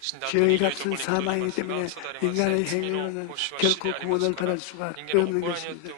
죄의 값은 사망이기 때문에 인간의 행위로는 결코 구원을 받을 수가 없는 것입니다.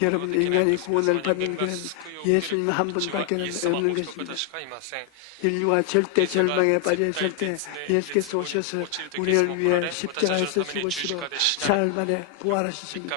여러분, 인간이 구원을 받는 것은 예수님 한 분밖에 없는 것입니다. 인류가 절대 절망에 빠져 있을 때 예수께서 오셔서 우리를 위해 십자가에서 죽으시고 사흘 만에 부활하셨습니다.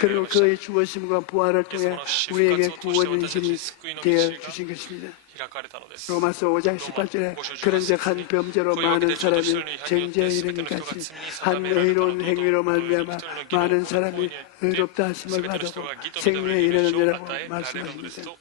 그리고 그의 죽으심과 부활을 통해 우리에게 구원의 인생이 되어 주신 것입니다. 로마서 5장 18절에 그런즉 한 범죄로 많은 사람이 정죄에 이르는 같이 한 의로운 행위로 말미암아 많은 사람이 의롭다 하심을 받고 생명에 이르느니라고 말씀하십니다.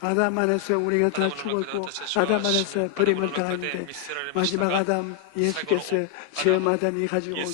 아담 안에서 우리가 다 죽었고 아담 안에서 버림을 당하는데 마지막 아담 예수께서 처음 아담이 가지고 온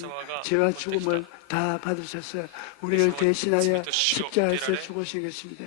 죄와 죽음을 다 받으셔서 우리를 대신하여 십자가에서 죽으신 것입니다.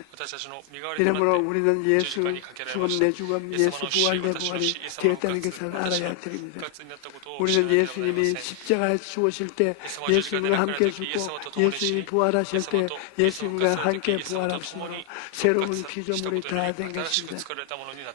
이러므로 우리는 예수 죽음 내 죽음, 예수 부활 내 부활이 되었다는 것을 알아야 드립니다. 우리는 예수님이 십자가에 죽으실 때 예수님과 함께 죽고 예수님이 부활하실 때 예수님과 함께 부활하심으로 새로운 피조물이 다 된 것입니다.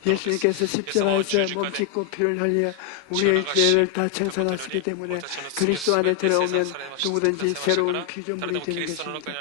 예수님께서 십자가에서 몸짓고 피를 흘려 우리의 죄를 다 청산하시기 때문에 그리스도 안에 들어오면 누구든지 새로운 피조물이 되는 것입니다.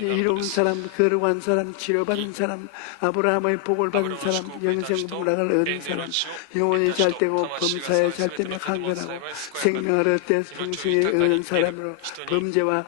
이로운 사람, 거룩한 사람, 치료받은 사람, 아브라함의 복을 받은 사람, 영생 문학을 얻은 사람, 영혼이 잘되고 범사에 잘되며 강건하고 생명을 얻되 풍성히 얻은 사람으로 범죄와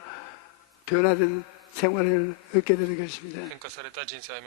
변화된 생활을 얻게 되는 것입니다.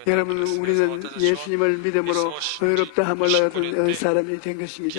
여러분, 우리는 예수님을 믿음으로 의롭다함을 얻은 사람이 된 것입니다.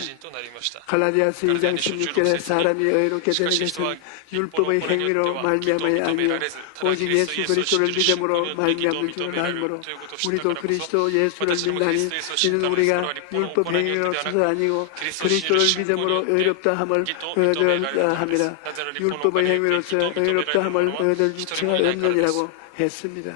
갈라디아서 2장 16절에 사람이 의롭게 되는 것은 율법의 행위로 말미암아야 아니요 오직 예수 그리스도를 믿음으로 말미암는 줄 알므로 우리도 그리스도 예수를 믿나니 이는 우리가 율법 행위로서도 아니고 그리스도를 믿음으로 의롭다함을 얻으려 함이라. 율법의 행위로서 의롭다함을 얻을 유치가 없느니라 라고 했습니다.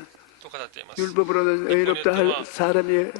율법으로는 의롭다 할 사람이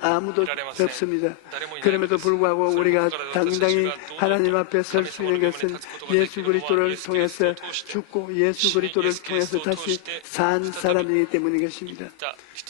아무도 없습니다. 그럼에도 불구하고 우리가 당당히 하나님 앞에 설 수 있는 것은 예수 그리스도를 통해서 죽고 예수 그리스도를 통해서 다시 산 사람이기 때문인 것입니다.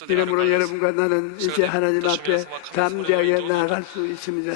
이러므로 여러분과 나는 이제 하나님 앞에 담대하게 나아갈 수 있습니다.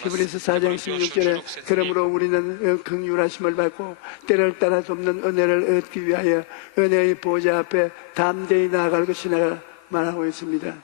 히브리서 4장 16절에 그러므로 우리는 긍휼하심을 받고 때를 따라 돕는 은혜를 얻기 위하여 은혜의 보좌 앞에 담대히 나아갈 것이라 말하고 있습니다.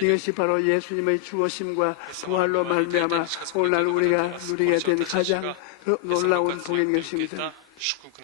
이것이 바로 예수님의 죽으심과 부활로 말미암아 오늘날 우리가 누리게 된 가장 놀라운 복인 것입니다.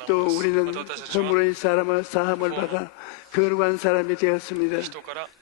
또 우리는 허물의 사람을 사함을 받아 거룩한 사람이 되었습니다.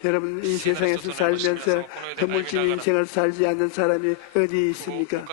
여러분, 이 세상에서 살면서 허물진 인생을 살지 않는 사람이 어디 있습니까?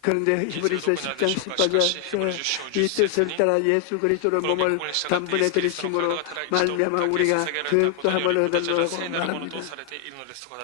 그런데 히브리서 10장 18절에 이 뜻을 따라 예수 그리스도의 몸을 단번에 들이심으로 말미암아 우리가 거룩함을 얻으려고 말합니다.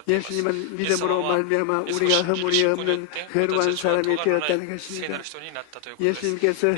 예수님은 믿음으로 말미암아 우리가 허물이 없는 거룩한 사람이 되었다는 것입니다. 예수님께서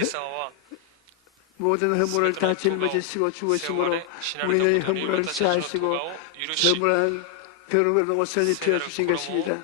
모든 허물을 다 짊어지시고 죽으심으로 우리의 허물을 사하시고 허물한 거룩한 옷을 입혀주신 것입니다.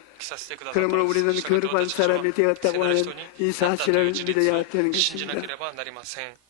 그러므로 우리는 거룩한 사람이 되었다고 하는 이 사실을 믿어야 되는 것입니다.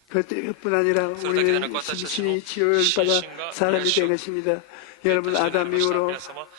그뿐 아니라 우리는 신신이 치료를 받아 사람이 된 것입니다. 여러분, 아담 이후로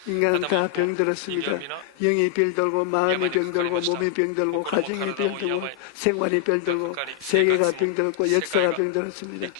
인간은 다 병들었습니다. 영이 병들고 마음이 병들고 몸이 병들고 가정이 병들고 생활이 병들고 세계가 병들었고 역사가 병들었습니다.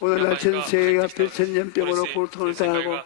오늘날 전 세계가 전염병으로 고통을 당하고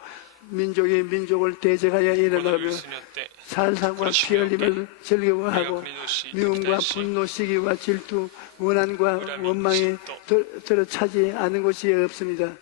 민족이 민족을 대적하여 일어나며 살상과 피 흘림을 즐거워하고 미움과 분노, 시기와 질투, 원한과 원망이 들어차지 않은 곳이 없습니다.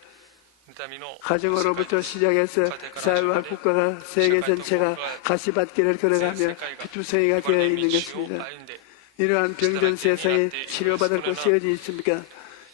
가정으로부터 시작해서 사회와 국가가 세계 전체가 가시밭길을 걸어가며 피투성이가 되어 있는 것입니다. 이러한 병든 세상에 치료받을 곳이 어디 있습니까?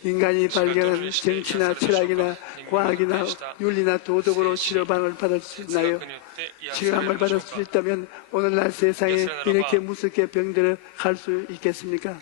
인간이 발견한 정치나 철학이나 과학이나 윤리나 도덕으로 치료방을 받을 수 있나요? 치료함을 받을 수 있다면 오늘날 세상에 이렇게 무섭게 병들어 갈 수 있겠습니까?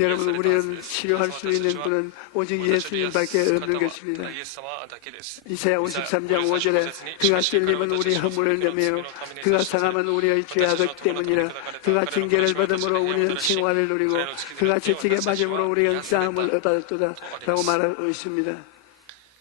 여러분, 우리는 치료할 수 있는 분은 오직 예수님밖에 없는 것입니다. 이사야 53장 5절에 그가 찔림은 우리 허물을 내며 그가 상함은 우리의 죄악 때문이라. 그가 징계를 받음으로 우리는 칭환을 누리고 그가 채찍에 맞음으로 우리는 싸움을 받았도다 라고 말하고 있습니다.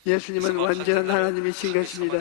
예수님은 완전한 하나님이신 것입니다.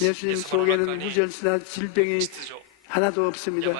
예수님 속에는 무절수나 질병이 하나도 없습니다.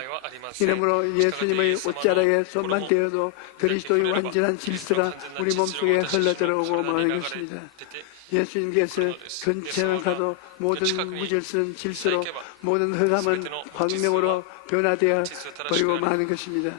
이러므로 예수님의 옷자락에 손만 대어도 그리스도의 완전한 질서가 우리 몸속에 흘러들어오고 마는 것입니다. 예수님께서 근처에 가도 모든 무질서는 질서로, 모든 흑암은 광명으로 변화되어 버리고 마는 것입니다.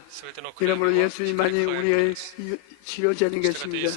이러므로 예수님만이 우리의 치료자인 것입니다.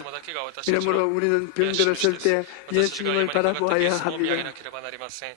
이러므로 우리는 병들었을 때 예수님을 바라보아야 합니다.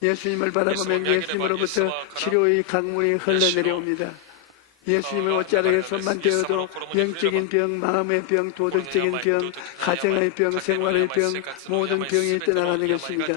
예수님을 바라보면 예수님으로부터 치료의 강물이 흘러내려옵니다. 예수님의 옷자락에 손만 대어도 영적인 병, 마음의 병, 도덕적인 병, 가정의 병, 생활의 병, 모든 병이 떠나가는 것입니다.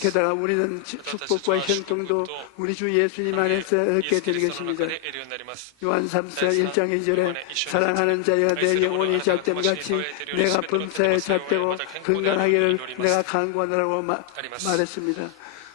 게다가 우리는 축복과 형통도 우리 주 예수님 안에서 얻게 되는 것입니다. 요한 3서 1장 2절에 사랑하는 자여 내 영혼이 잣됨같이 내가 범사에 잣되고 건강하기를 내가 간구하노라고 말했습니다.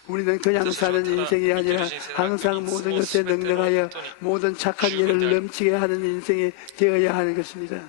우리는 그냥 사는 인생이 아니라 항상 모든 것에 능력하여 모든 착한 일을 넘치게 하는 인생이 되어야 하는 것입니다.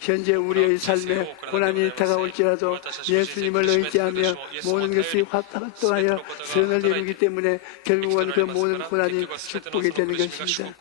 현재 우리의 삶에 고난이 다가올지라도 예수님을 의지하며 모든 것이 화평하여 선을 이루기 때문에 결국은 그 모든 고난이 축복이 되는 것입니다.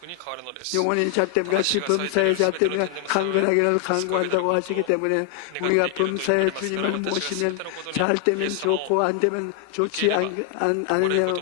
영혼이 잣됨같이 범사의 잣됨에 강건하기를 간구한다고 하시기 때문에 우리가 범사의 주님을 모시면 잘 되면 좋고 안 되면 좋지 않으며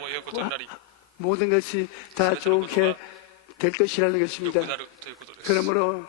모든 것이 다 좋게 될 것이라는 것입니다. 그러므로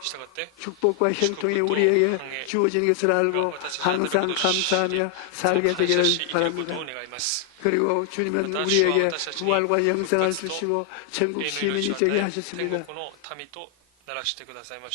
축복과 형통이 우리에게 주어진 것을 알고 항상 감사하며 살게 되기를 바랍니다. 그리고 주님은 우리에게 부활과 영생을 주시고 천국 시민이 되게 하셨습니다.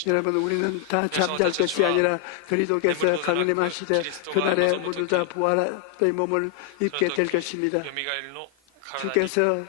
여러분, 우리는 다 잠잘 것이 아니라 그리스도께서 강림하시되 그날에 모두 다 부활의 몸을 입게 될 것입니다. 주께서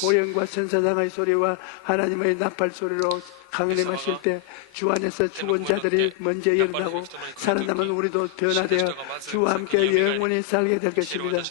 고영과 천사장의 소리와 하나님의 나팔 소리로 강림하실 때 주 안에서 죽은 자들이 먼저 일어나고 살아남은 우리도 변화되어 주와 함께 영원히 살게 될 것입니다.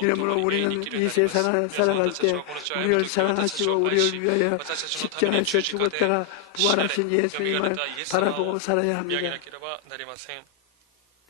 이러므로 우리는 이 세상을 살아갈 때 우리를 사랑하시고 우리를 위하여 십자가에서 죽었다가 부활하신 예수님을 바라보고 살아야 합니다.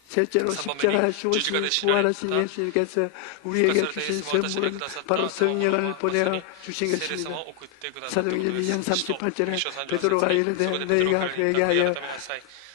셋째로 십자가에 죽으시고 부활하신 예수님께서 우리에게 주신 선물은 바로 성령을 보내어 주신 것입니다. 사도행전 2장 38절에 베드로가 이르되 너희가 회개하여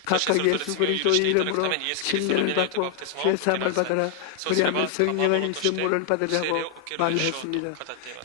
각각 예수 그리스도의 이름으로 신령을 받고 죄사함을 받으라. 그리하면 성령의 선물을 받으라고 말했습니다.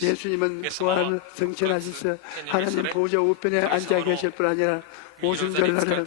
예수님은 부활을 성천하셔서 하나님 보좌 우편에 앉아 계실 뿐 아니라 오순절날에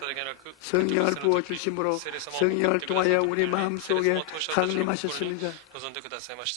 성령을 부어주심으로 성령을 통하여 우리 마음속에 강림하셨습니다.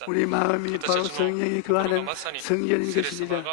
우리 마음이 바로 성령이 거하는 성전인 것입니다.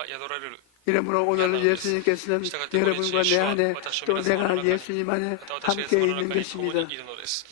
이러므로 오늘 예수님께서는 여러분과 내 안에 또 내가 예수님 안에 함께 있는 것입니다.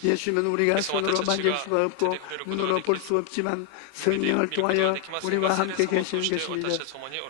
예수님은 우리가 손으로 만질 수가 없고 눈으로 볼 수 없지만 성령을 통하여 우리와 함께 계시는 것입니다.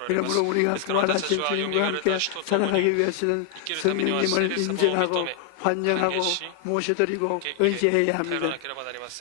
이러므로 우리가 부활하신 주님과 함께 살아가기 위해서는 성령님을 인정하고 환영하고 모셔드리고 의지해야 합니다.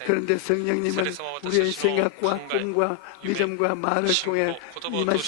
그런데 성령님은 우리의 생각과 꿈과 믿음과 말을 통해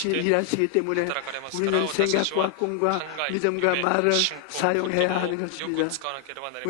일하시기 때문에 우리는 생각과 꿈과 믿음과 말을 사용해야 하는 것입니다.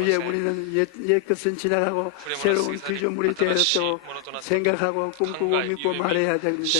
이제 우리는 옛 것은 지나가고 새로운 피조물이 되었다고 생각하고 꿈꾸고 믿고 말해야 됩니다.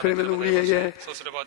그러면 우리에게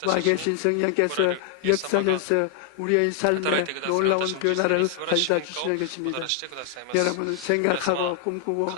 와 계신 성령께서 역사하셔서 우리의 삶에 놀라운 변화를 가져다 주시는 것입니다. 여러분, 생각하고 꿈꾸고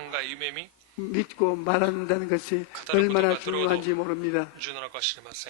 믿고 말한다는 것이 얼마나 중요한지 모릅니다.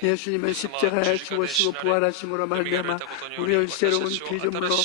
예수님은 십자가에 죽으시고 부활하심으로 말미암아 우리를 새로운 피조물로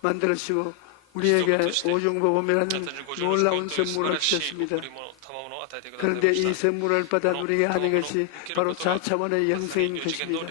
만들으시고 우리에게 오종복음이라는 놀라운 선물을 주셨습니다. 그런데 이 선물을 받아 누리게 하는 것이 바로 4차원의 영생인 것입니다.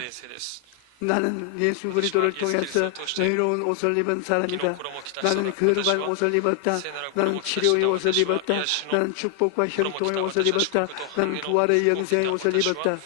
나는 예수 그리스도를 통해서 의로운 옷을 입은 사람이다. 나는 거룩한 옷을 입었다. 나는 치료의 옷을 입었다. 나는 축복과 형통의 옷을 입었다. 나는 부활의 영생의 옷을 입었다.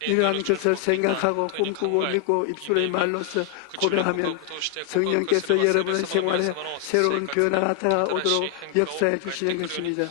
이러한 것을 생각하고 꿈꾸고 믿고 입술의 말로서 고백하면 성령께서 여러분의 생활에 새로운 변화가 다가오도록 역사해 주시는 것입니다.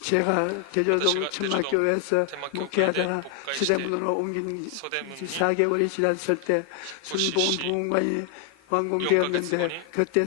제가 대저동 천막교회에서 목회하다가 시대문으로 옮긴 4개월이 지났을 때 순복음 부흥관이 완공되었는데 그때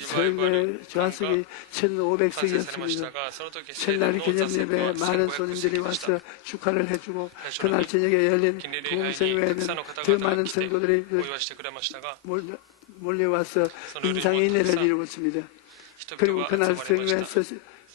성의 좌석이 1,500석이었습니다. 첫날 기념예배에 많은 손님들이 와서 축하를 해주고 그날 저녁에 열린 부흥성회에는 더 많은 성도들이 몰려와서 인상인회를 이루었습니다. 그리고 그날 성회에서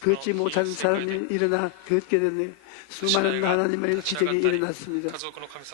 걷지 못한 사람이 일어나 걷게 됐네요. 수많은 하나님의 기적이 일어났습니다.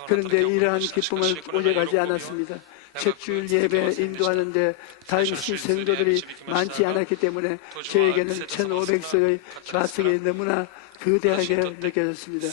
그런데 이러한 기쁨을 오져가지 않았습니다. 첫 주일 예배 인도하는데 당시 성도들이 많지 않았기 때문에 저에게는 1,500석의 좌석이 너무나 거대하게 느껴졌습니다.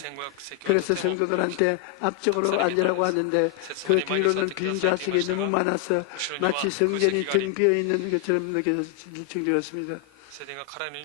그래서 성도들한테 앞쪽으로 앉으라고 하는데 그 뒤로는 빈 좌석이 너무 많아서 마치 성전이 텅 비어있는 것처럼 느껴질 정도였습니다.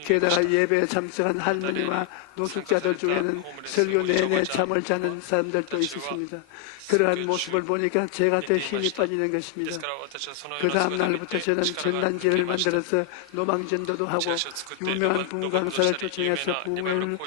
게다가 예배에 참석한 할머니와 노숙자들 중에는 설교 내내 잠을 자는 사람들도 있었습니다. 그러한 모습을 보니까 제가 더 힘이 빠지는 것입니다. 그 다음 날부터 저는 전단지를 만들어서 노방전도도 하고 유명한 부흥 강사를 초청해서 부흥회를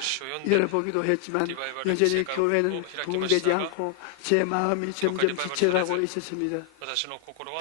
열어보기도 했지만 여전히 교회는 부흥되지 않고 제 마음이 점점 지쳐가고 있었습니다.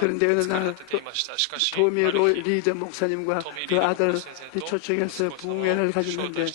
그런데 어느 날 도미 리더 목사님과 그 아들을 초청해서 부흥회를 가졌는데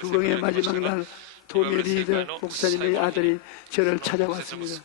부흥회 마지막 날 도미 리더 목사님의 아들이 저를 찾아왔습니다.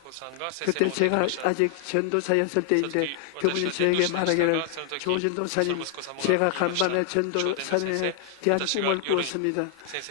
그때 제가 아직 전도사였을 때인데 그분이 저에게 말하기를 조 전도사님, 제가 간밤에 전도사에 대한 꿈을 꾸었습니다.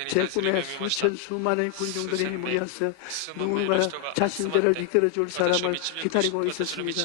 제 꿈에 수많은 군중들이 모여서 누군가 자신들을 이끌어줄 사람을 기다리고 있었습니다.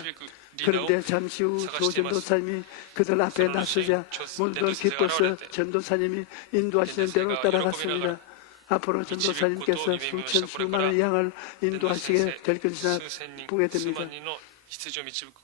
그런데 잠시 후 조 전도사님이 그들 앞에 나서자 모두들 기뻐서 전도사님이 인도하시는 대로 따라갔습니다. 앞으로 전도사님께서 수많은 양을 인도하시게 될 것이나 보게 됩니다.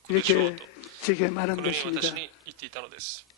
이렇게 제게 말한 것입니다.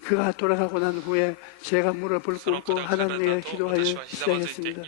그가 돌아가고 난 후에 제가 무릎을 꿇고 하나님께 기도하여 시작했습니다.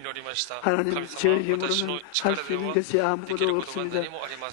하나님, 저의 힘으로는 할 수 있는 것이 아무것도 없습니다.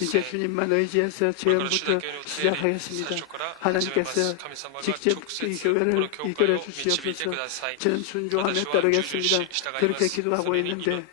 이제 주님만 의지해서 처음부터 시작하겠습니다. 하나님께서 직접 이 교회를 이끌어 주시옵소서. 저는 순종하며 따르겠습니다. 그렇게 기도하고 있는데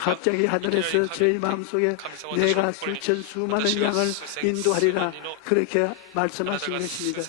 갑자기 하늘에서 저희 마음속에 내가 수많은 양을 인도하리라 그렇게 말씀하신 것입니다.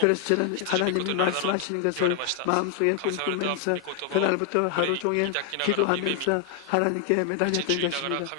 그래서 저는 하나님이 말씀하시는 것을 마음속에 꿈꾸면서 그날부터 하루 종일 기도하면서 하나님께 매달렸던 것입니다.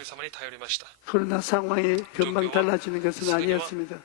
그러나 상황이 금방 달라지는 것은 아니었습니다.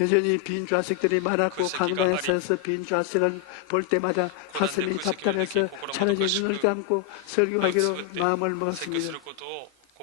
여전히 빈 좌석들이 많았고 강단에 서서 빈 좌석을 볼 때마다 가슴이 답답해서 차라리 눈을 감고 설교하기로 마음을 먹었습니다.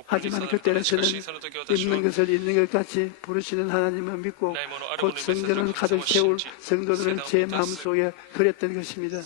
하지만 그때는 저는 있는 것을 있는 것 같이 부르시는 하나님을 믿고 곧 성전을 가득 채울 성도들은 제 마음속에 그렸던 것입니다.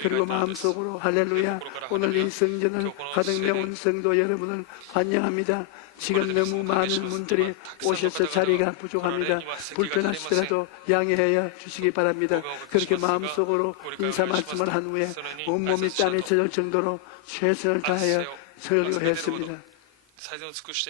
그리고 마음속으로 할렐루야, 오늘 이 성전을 가득 메운 성도 여러분을 환영합니다. 지금 너무 많은 분들이 오셔서 자리가 부족합니다. 불편하시더라도 양해하여 주시기 바랍니다. 그렇게 마음속으로 인사 말씀을 한 후에 온몸이 땀이 젖을 정도로 최선을 다하여 설교했습니다.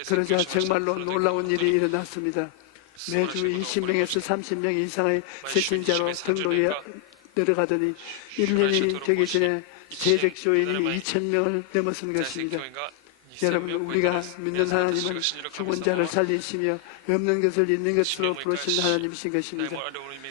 그러자 정말로 놀라운 일이 일어났습니다. 매주 20명에서 30명 이상의 새신자로 등록이 내려가더니 1년이 되기 전에 재직 조인이 2,000명을 넘어선 것입니다. 여러분, 우리가 믿는 하나님은 죽은 자를 살리시며 없는 것을 있는 것으로 부르시는 하나님이신 것입니다.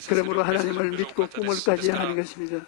그러므로 하나님을 믿고 꿈을 가져야 하는 것입니다.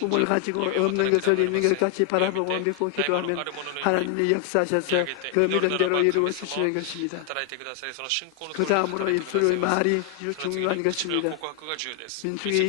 꿈을 가지고 없는 것을 있는 것 같이 바라보고 믿고 기도하면 하나님이 역사하셔서 그 믿은 대로 이루어 주시는 것입니다. 그 다음으로 입술의 말이 중요한 것입니다. 민수기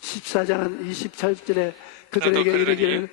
14장 27절에 그들에게 이르기를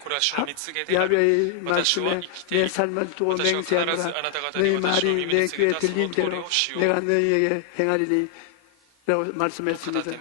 야훼의 말씀에 내 삶을 두고 맹세하노라. 너희 말이 내 귀에 들린 대로 내가 너희에게 행하리니 라고 말씀했습니다.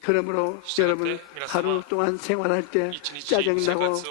그러므로 여러분, 하루 동안 생활할 때 짜증나고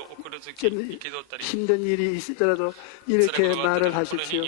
힘든 일이 있더라도 이렇게 말을 하십시오.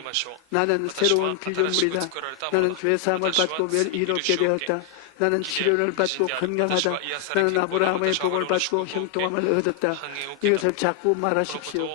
나는 새로운 피조물이다. 나는 죄사함을 받고 이롭게 되었다. 나는 치료를 받고 건강하다. 나는 아브라함의 복을 받고 형통함을 얻었다. 이것을 자꾸 말하십시오.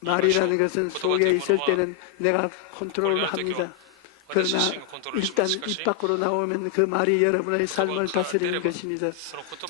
말이라는 것은 속에 있을 때는 내가 컨트롤을 합니다. 그러나 일단 입 밖으로 나오면 그 말이 여러분의 삶을 다스리는 것입니다.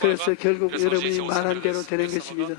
그래서 결국 여러분이 말한 대로 되는 것입니다.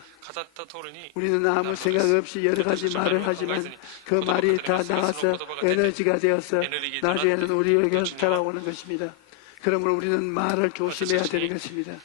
우리는 아무 생각 없이 여러 가지 말을 하지만 그 말이 다 나가서 에너지가 되어서 나중에는 우리에게 달아오는 것입니다. 그러므로 우리는 말을 조심해야 되는 것입니다.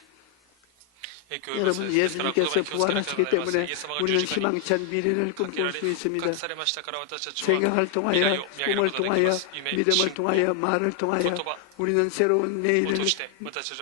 여러분, 예수님께서 부활하시기 때문에 우리는 희망찬 미래를 꿈꿀 수 있습니다. 생각을 통하여, 꿈을 통하여, 믿음을 통하여, 말을 통하여 우리는 새로운 내일을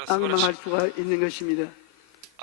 앙망할 수가 있는 것입니다.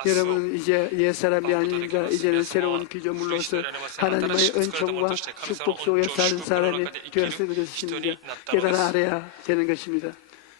여러분, 이제 옛사람이 아닙니다. 이제는 새로운 피조물로서 하나님의 은총과 축복 속에 사는 사람이 되었을 것입니다. 깨달아 알아야 되는 것입니다.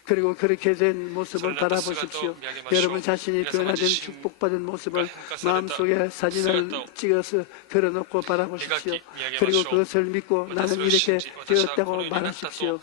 그리고 그렇게 된 모습을 바라보십시오. 여러분 자신이 변화된 축복받은 모습을 마음속에 사진을 찍어서 걸어놓고 바라보십시오. 그리고 그것을 믿고 나는 이렇게 되었다고 말하십시오.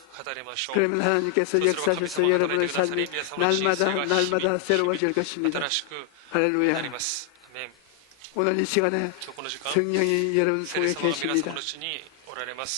그러면 하나님께서 역사하셔서 여러분의 삶이 날마다 새로워질 것입니다. 할렐루야. 오늘 이 시간에 성령이 여러분 속에 계십니다.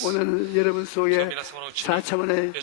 오늘 여러분 속에 4차원의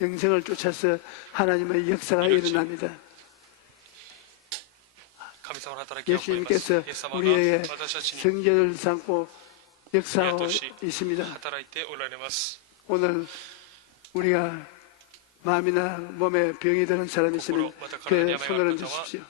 영생을 쫓아서 하나님의 역사가 일어납니다. 예수님께서 우리에게 성전을 삼고 역사하고 있습니다. 오늘 우리가 마음이나 몸에 병이 드는 사람이 있으면 그 손을 얹으십시오.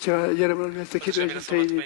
제가 여러분을 위해서 기도해 줄 테니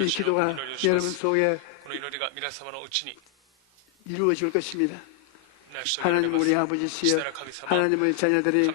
이 기도가 여러분 속에 이루어질 것입니다. 하나님 우리 아버지시여, 하나님의 자녀들이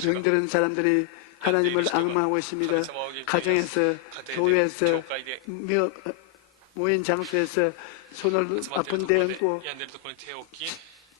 병들은 사람들이 하나님을 앙망하고 있습니다. 가정에서, 교회에서, 모인 장소에서 손을 아픈 데 얹고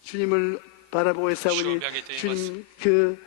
주님을 바라보고 있사오니 주님 그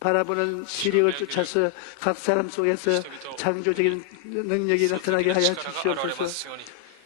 바라보는 시력을 쫓아서 각 사람 속에서 창조적인 능력이 나타나게 하여 주시옵소서.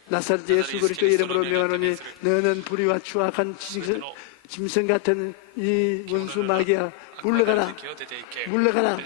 나사렛 예수 그리스도 이름으로 명하노니 너는 불의와 추악한 짐승 같은 이 원수 마귀야, 물러가라, 물러가라,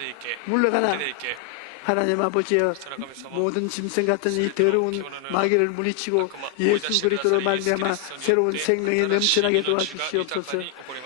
물러가라. 하나님 아버지여, 모든 짐승 같은 이 더러운 마귀를 물리치고 예수 그리스도로 말미암아 새로운 생명이 넘쳐나게 도와주시옵소서.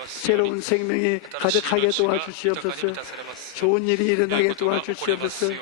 새로운 생명이 가득하게 도와주시옵소서. 좋은 일이 일어나게 도와주시옵소서.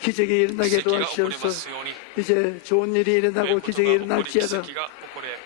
기적이 일어나게 도와주시옵소서. 이제 좋은 일이 일어나고 기적이 일어날지어다.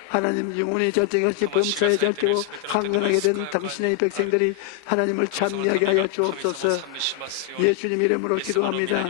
하나님 영혼이 절대같이 범사에 절대고 강건하게 된 당신의 백성들이 하나님을 찬미하게 하여 주옵소서. 예수님 이름으로 기도합니다.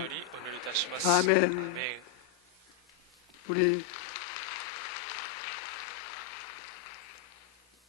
아멘. 우리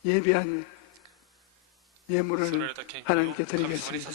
예비한 예물을 하나님께 드리겠습니다.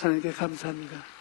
하나님께 감사합니다.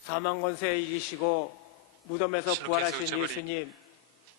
사망 권세에 이기시고 무덤에서 부활하신 예수님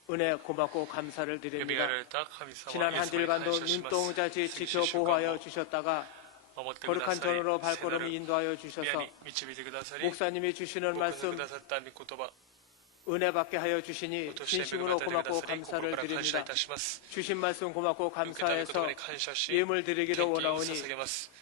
은혜 고맙고 감사를 드립니다. 지난 한 주일간도 눈동자같이 지켜 보호하여 주셨다가 거룩한 전으로 발걸음을 인도하여 주셔서 목사님이 주시는 말씀 은혜 받게 하여 주시니 진심으로 고맙고 감사를 드립니다. 주신 말씀 고맙고 감사해서 예물 드리기로 원하오니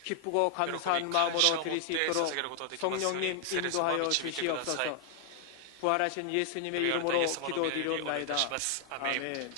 기쁘고 감사한 마음으로 드릴 수 있도록 성령님 인도하여 주시옵소서. 부활하신 예수님의 이름으로 기도드리옵나이다. 아멘.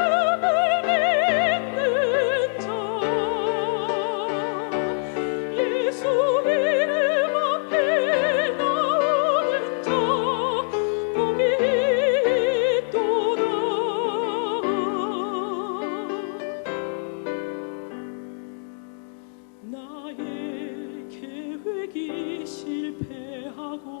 나의 계획이 실패하고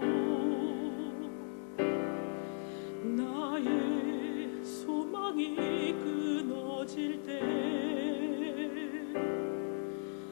나의 소망이 끊어질 때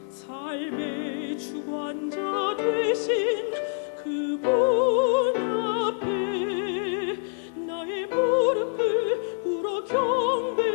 삶의 주관자 되신 그분 앞에 나의 무릎을 꿇어 경배하네.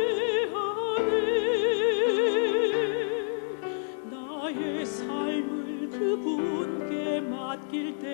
나의 삶을 그분께 맡길 때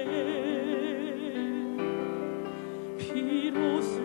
비로소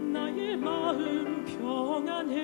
나의 마음 평안해.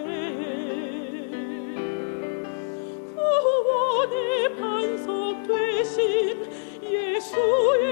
구원의 반석 되신 예수의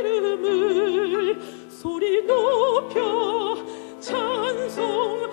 이름을 소리 높여 찬송하네.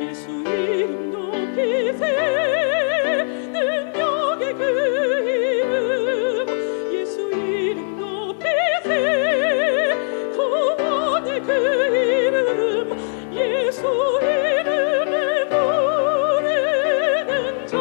예수 이름 높이세 능력의 그 이름 예수 이름 높이세 구원의 그 이름 예수 이름을 부르는 자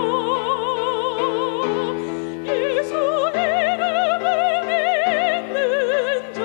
예수 이름을 믿는 자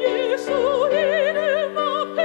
예수 이름 앞에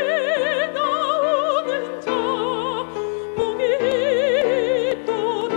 나오는 자 복이 있도다.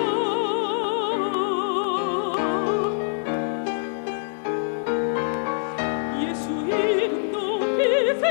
예수 이름 높이세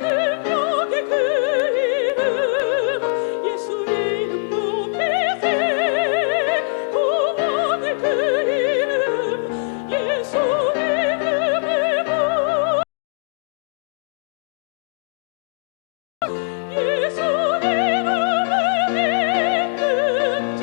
능력의 그 이름 예수 이름 높이세 구원의 그 이름 예수 이름을 예수 이름을 믿는 자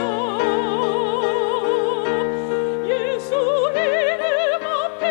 예수 이름 앞에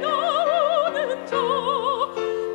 나오는 자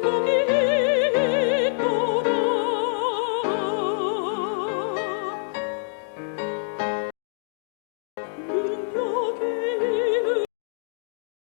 복이 있도다. 능력의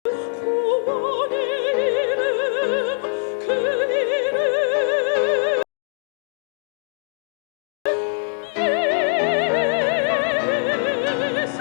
이름 구원의 이름 그 이름 예수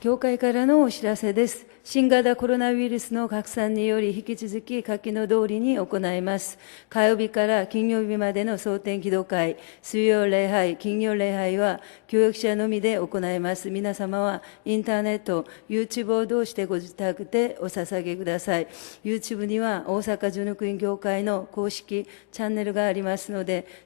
教会からのお知らせです。新型コロナウイルスの拡散により引き続き下記の通りに行います。火曜日から金曜日までの蒼天祈祷会、水曜礼拝、金曜礼拝は教育者のみで行います。皆様はインターネット、YouTube を通してご自宅でお捧げください。YouTube には大阪純福音教会の公式チャンネルがありますので、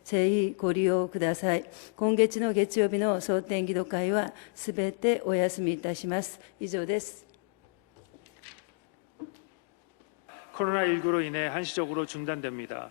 ぜひご利用ください。今月の月曜日の蒼天祈祷会はすべてお休みいたします。以上です。 코로나19로 인해 한시적으로 중단됩니다.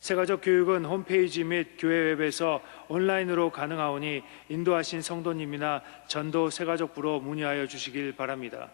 세가족 교육은 홈페이지 및 교회 웹에서 온라인으로 가능하오니 인도하신 성도님이나 전도 세가족부로 문의하여 주시길 바랍니다.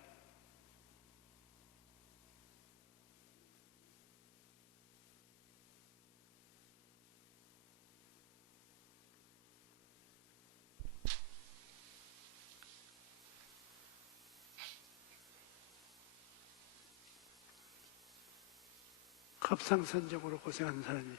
갑상선적으로 고생하는 사람이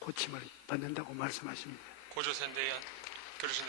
고침을 받는다고 말씀하십니다.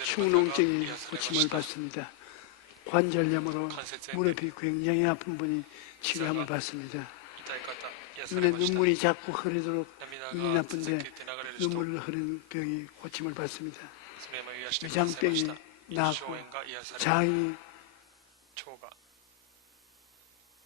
축농증이 고침을 받습니다. 관절염으로 무릎이 굉장히 아픈 분이 치료함을 받습니다. 눈에 눈물이 자꾸 흐르도록 눈이 나쁜데 눈물을 흐르는 병이 고침을 받습니다. 위장병이 나고 장이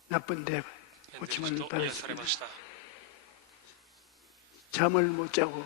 나쁜데 고침을 받았습니다. 잠을 못 자고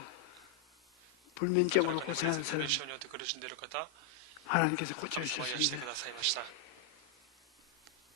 불면증으로 고생하는 사람 하나님께서 고쳐주셨습니다.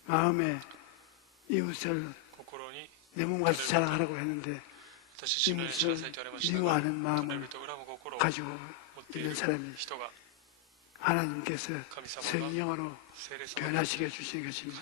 마음에 이웃을 내 몸같이 사랑하라고 했는데 이웃을 미워하는 마음을 가지고 있는 사람이 하나님께서 성령으로 변화시켜 주신 것입니다.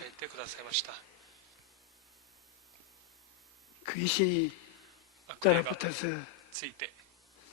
귀신이 따라붙어서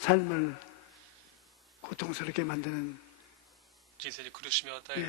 삶을 고통스럽게 만드는 人生に苦しみを与える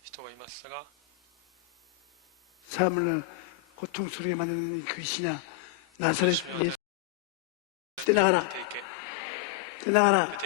人がいましたが 삶을 고통스럽게 만드는 그 신야 나사렛 예수 떠나가라 떠나가라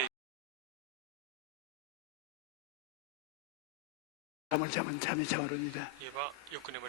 잠을 자면 잠이 자오릅니다.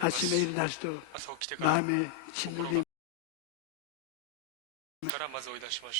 아침에 일어나서도 마음에 짓눌림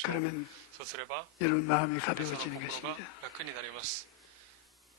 그러면 여러분 마음이 가벼워지는 것입니다.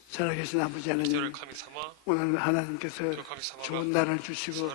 살아계신 아버지 하나님, 오늘 하나님께서 좋은 날을 주시고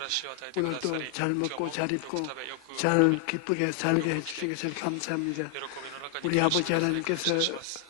오늘도 잘 먹고 잘 입고 잘 기쁘게 살게 해주신 것을 감사합니다. 우리 아버지 하나님께서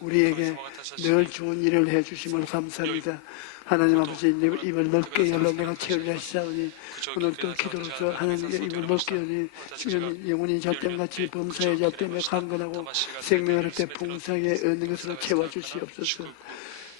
우리에게 늘 좋은 일을 해주심을 감사합니다. 하나님 아버지 입을 넓게 열어 내가 채우려 하시사오니 오늘도 기도로서 하나님께 입을 넓게 여니 주님 영원히 절대같이 범사에 절대며 강건하고 생명을 얻되 풍성하게 얻는 것으로 채워주시옵소서.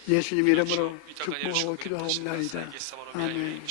예수님 이름으로 축복하고 기도하옵나이다. 아멘.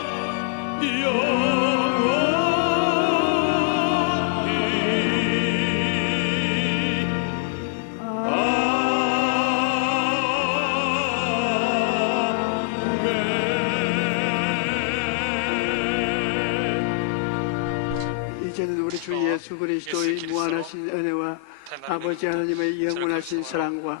이제는 우리 주 예수 그리스도의 무한하신 은혜와 아버지 하나님의 영원하신 사랑과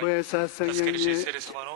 보혜사 성령이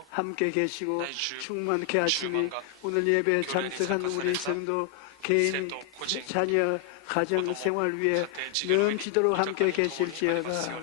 함께 계시고 충만케 하심이 오늘 예배에 참석한 우리 성도 개인, 자녀, 가정 생활 위에 넘치도록 함께 계실지어다.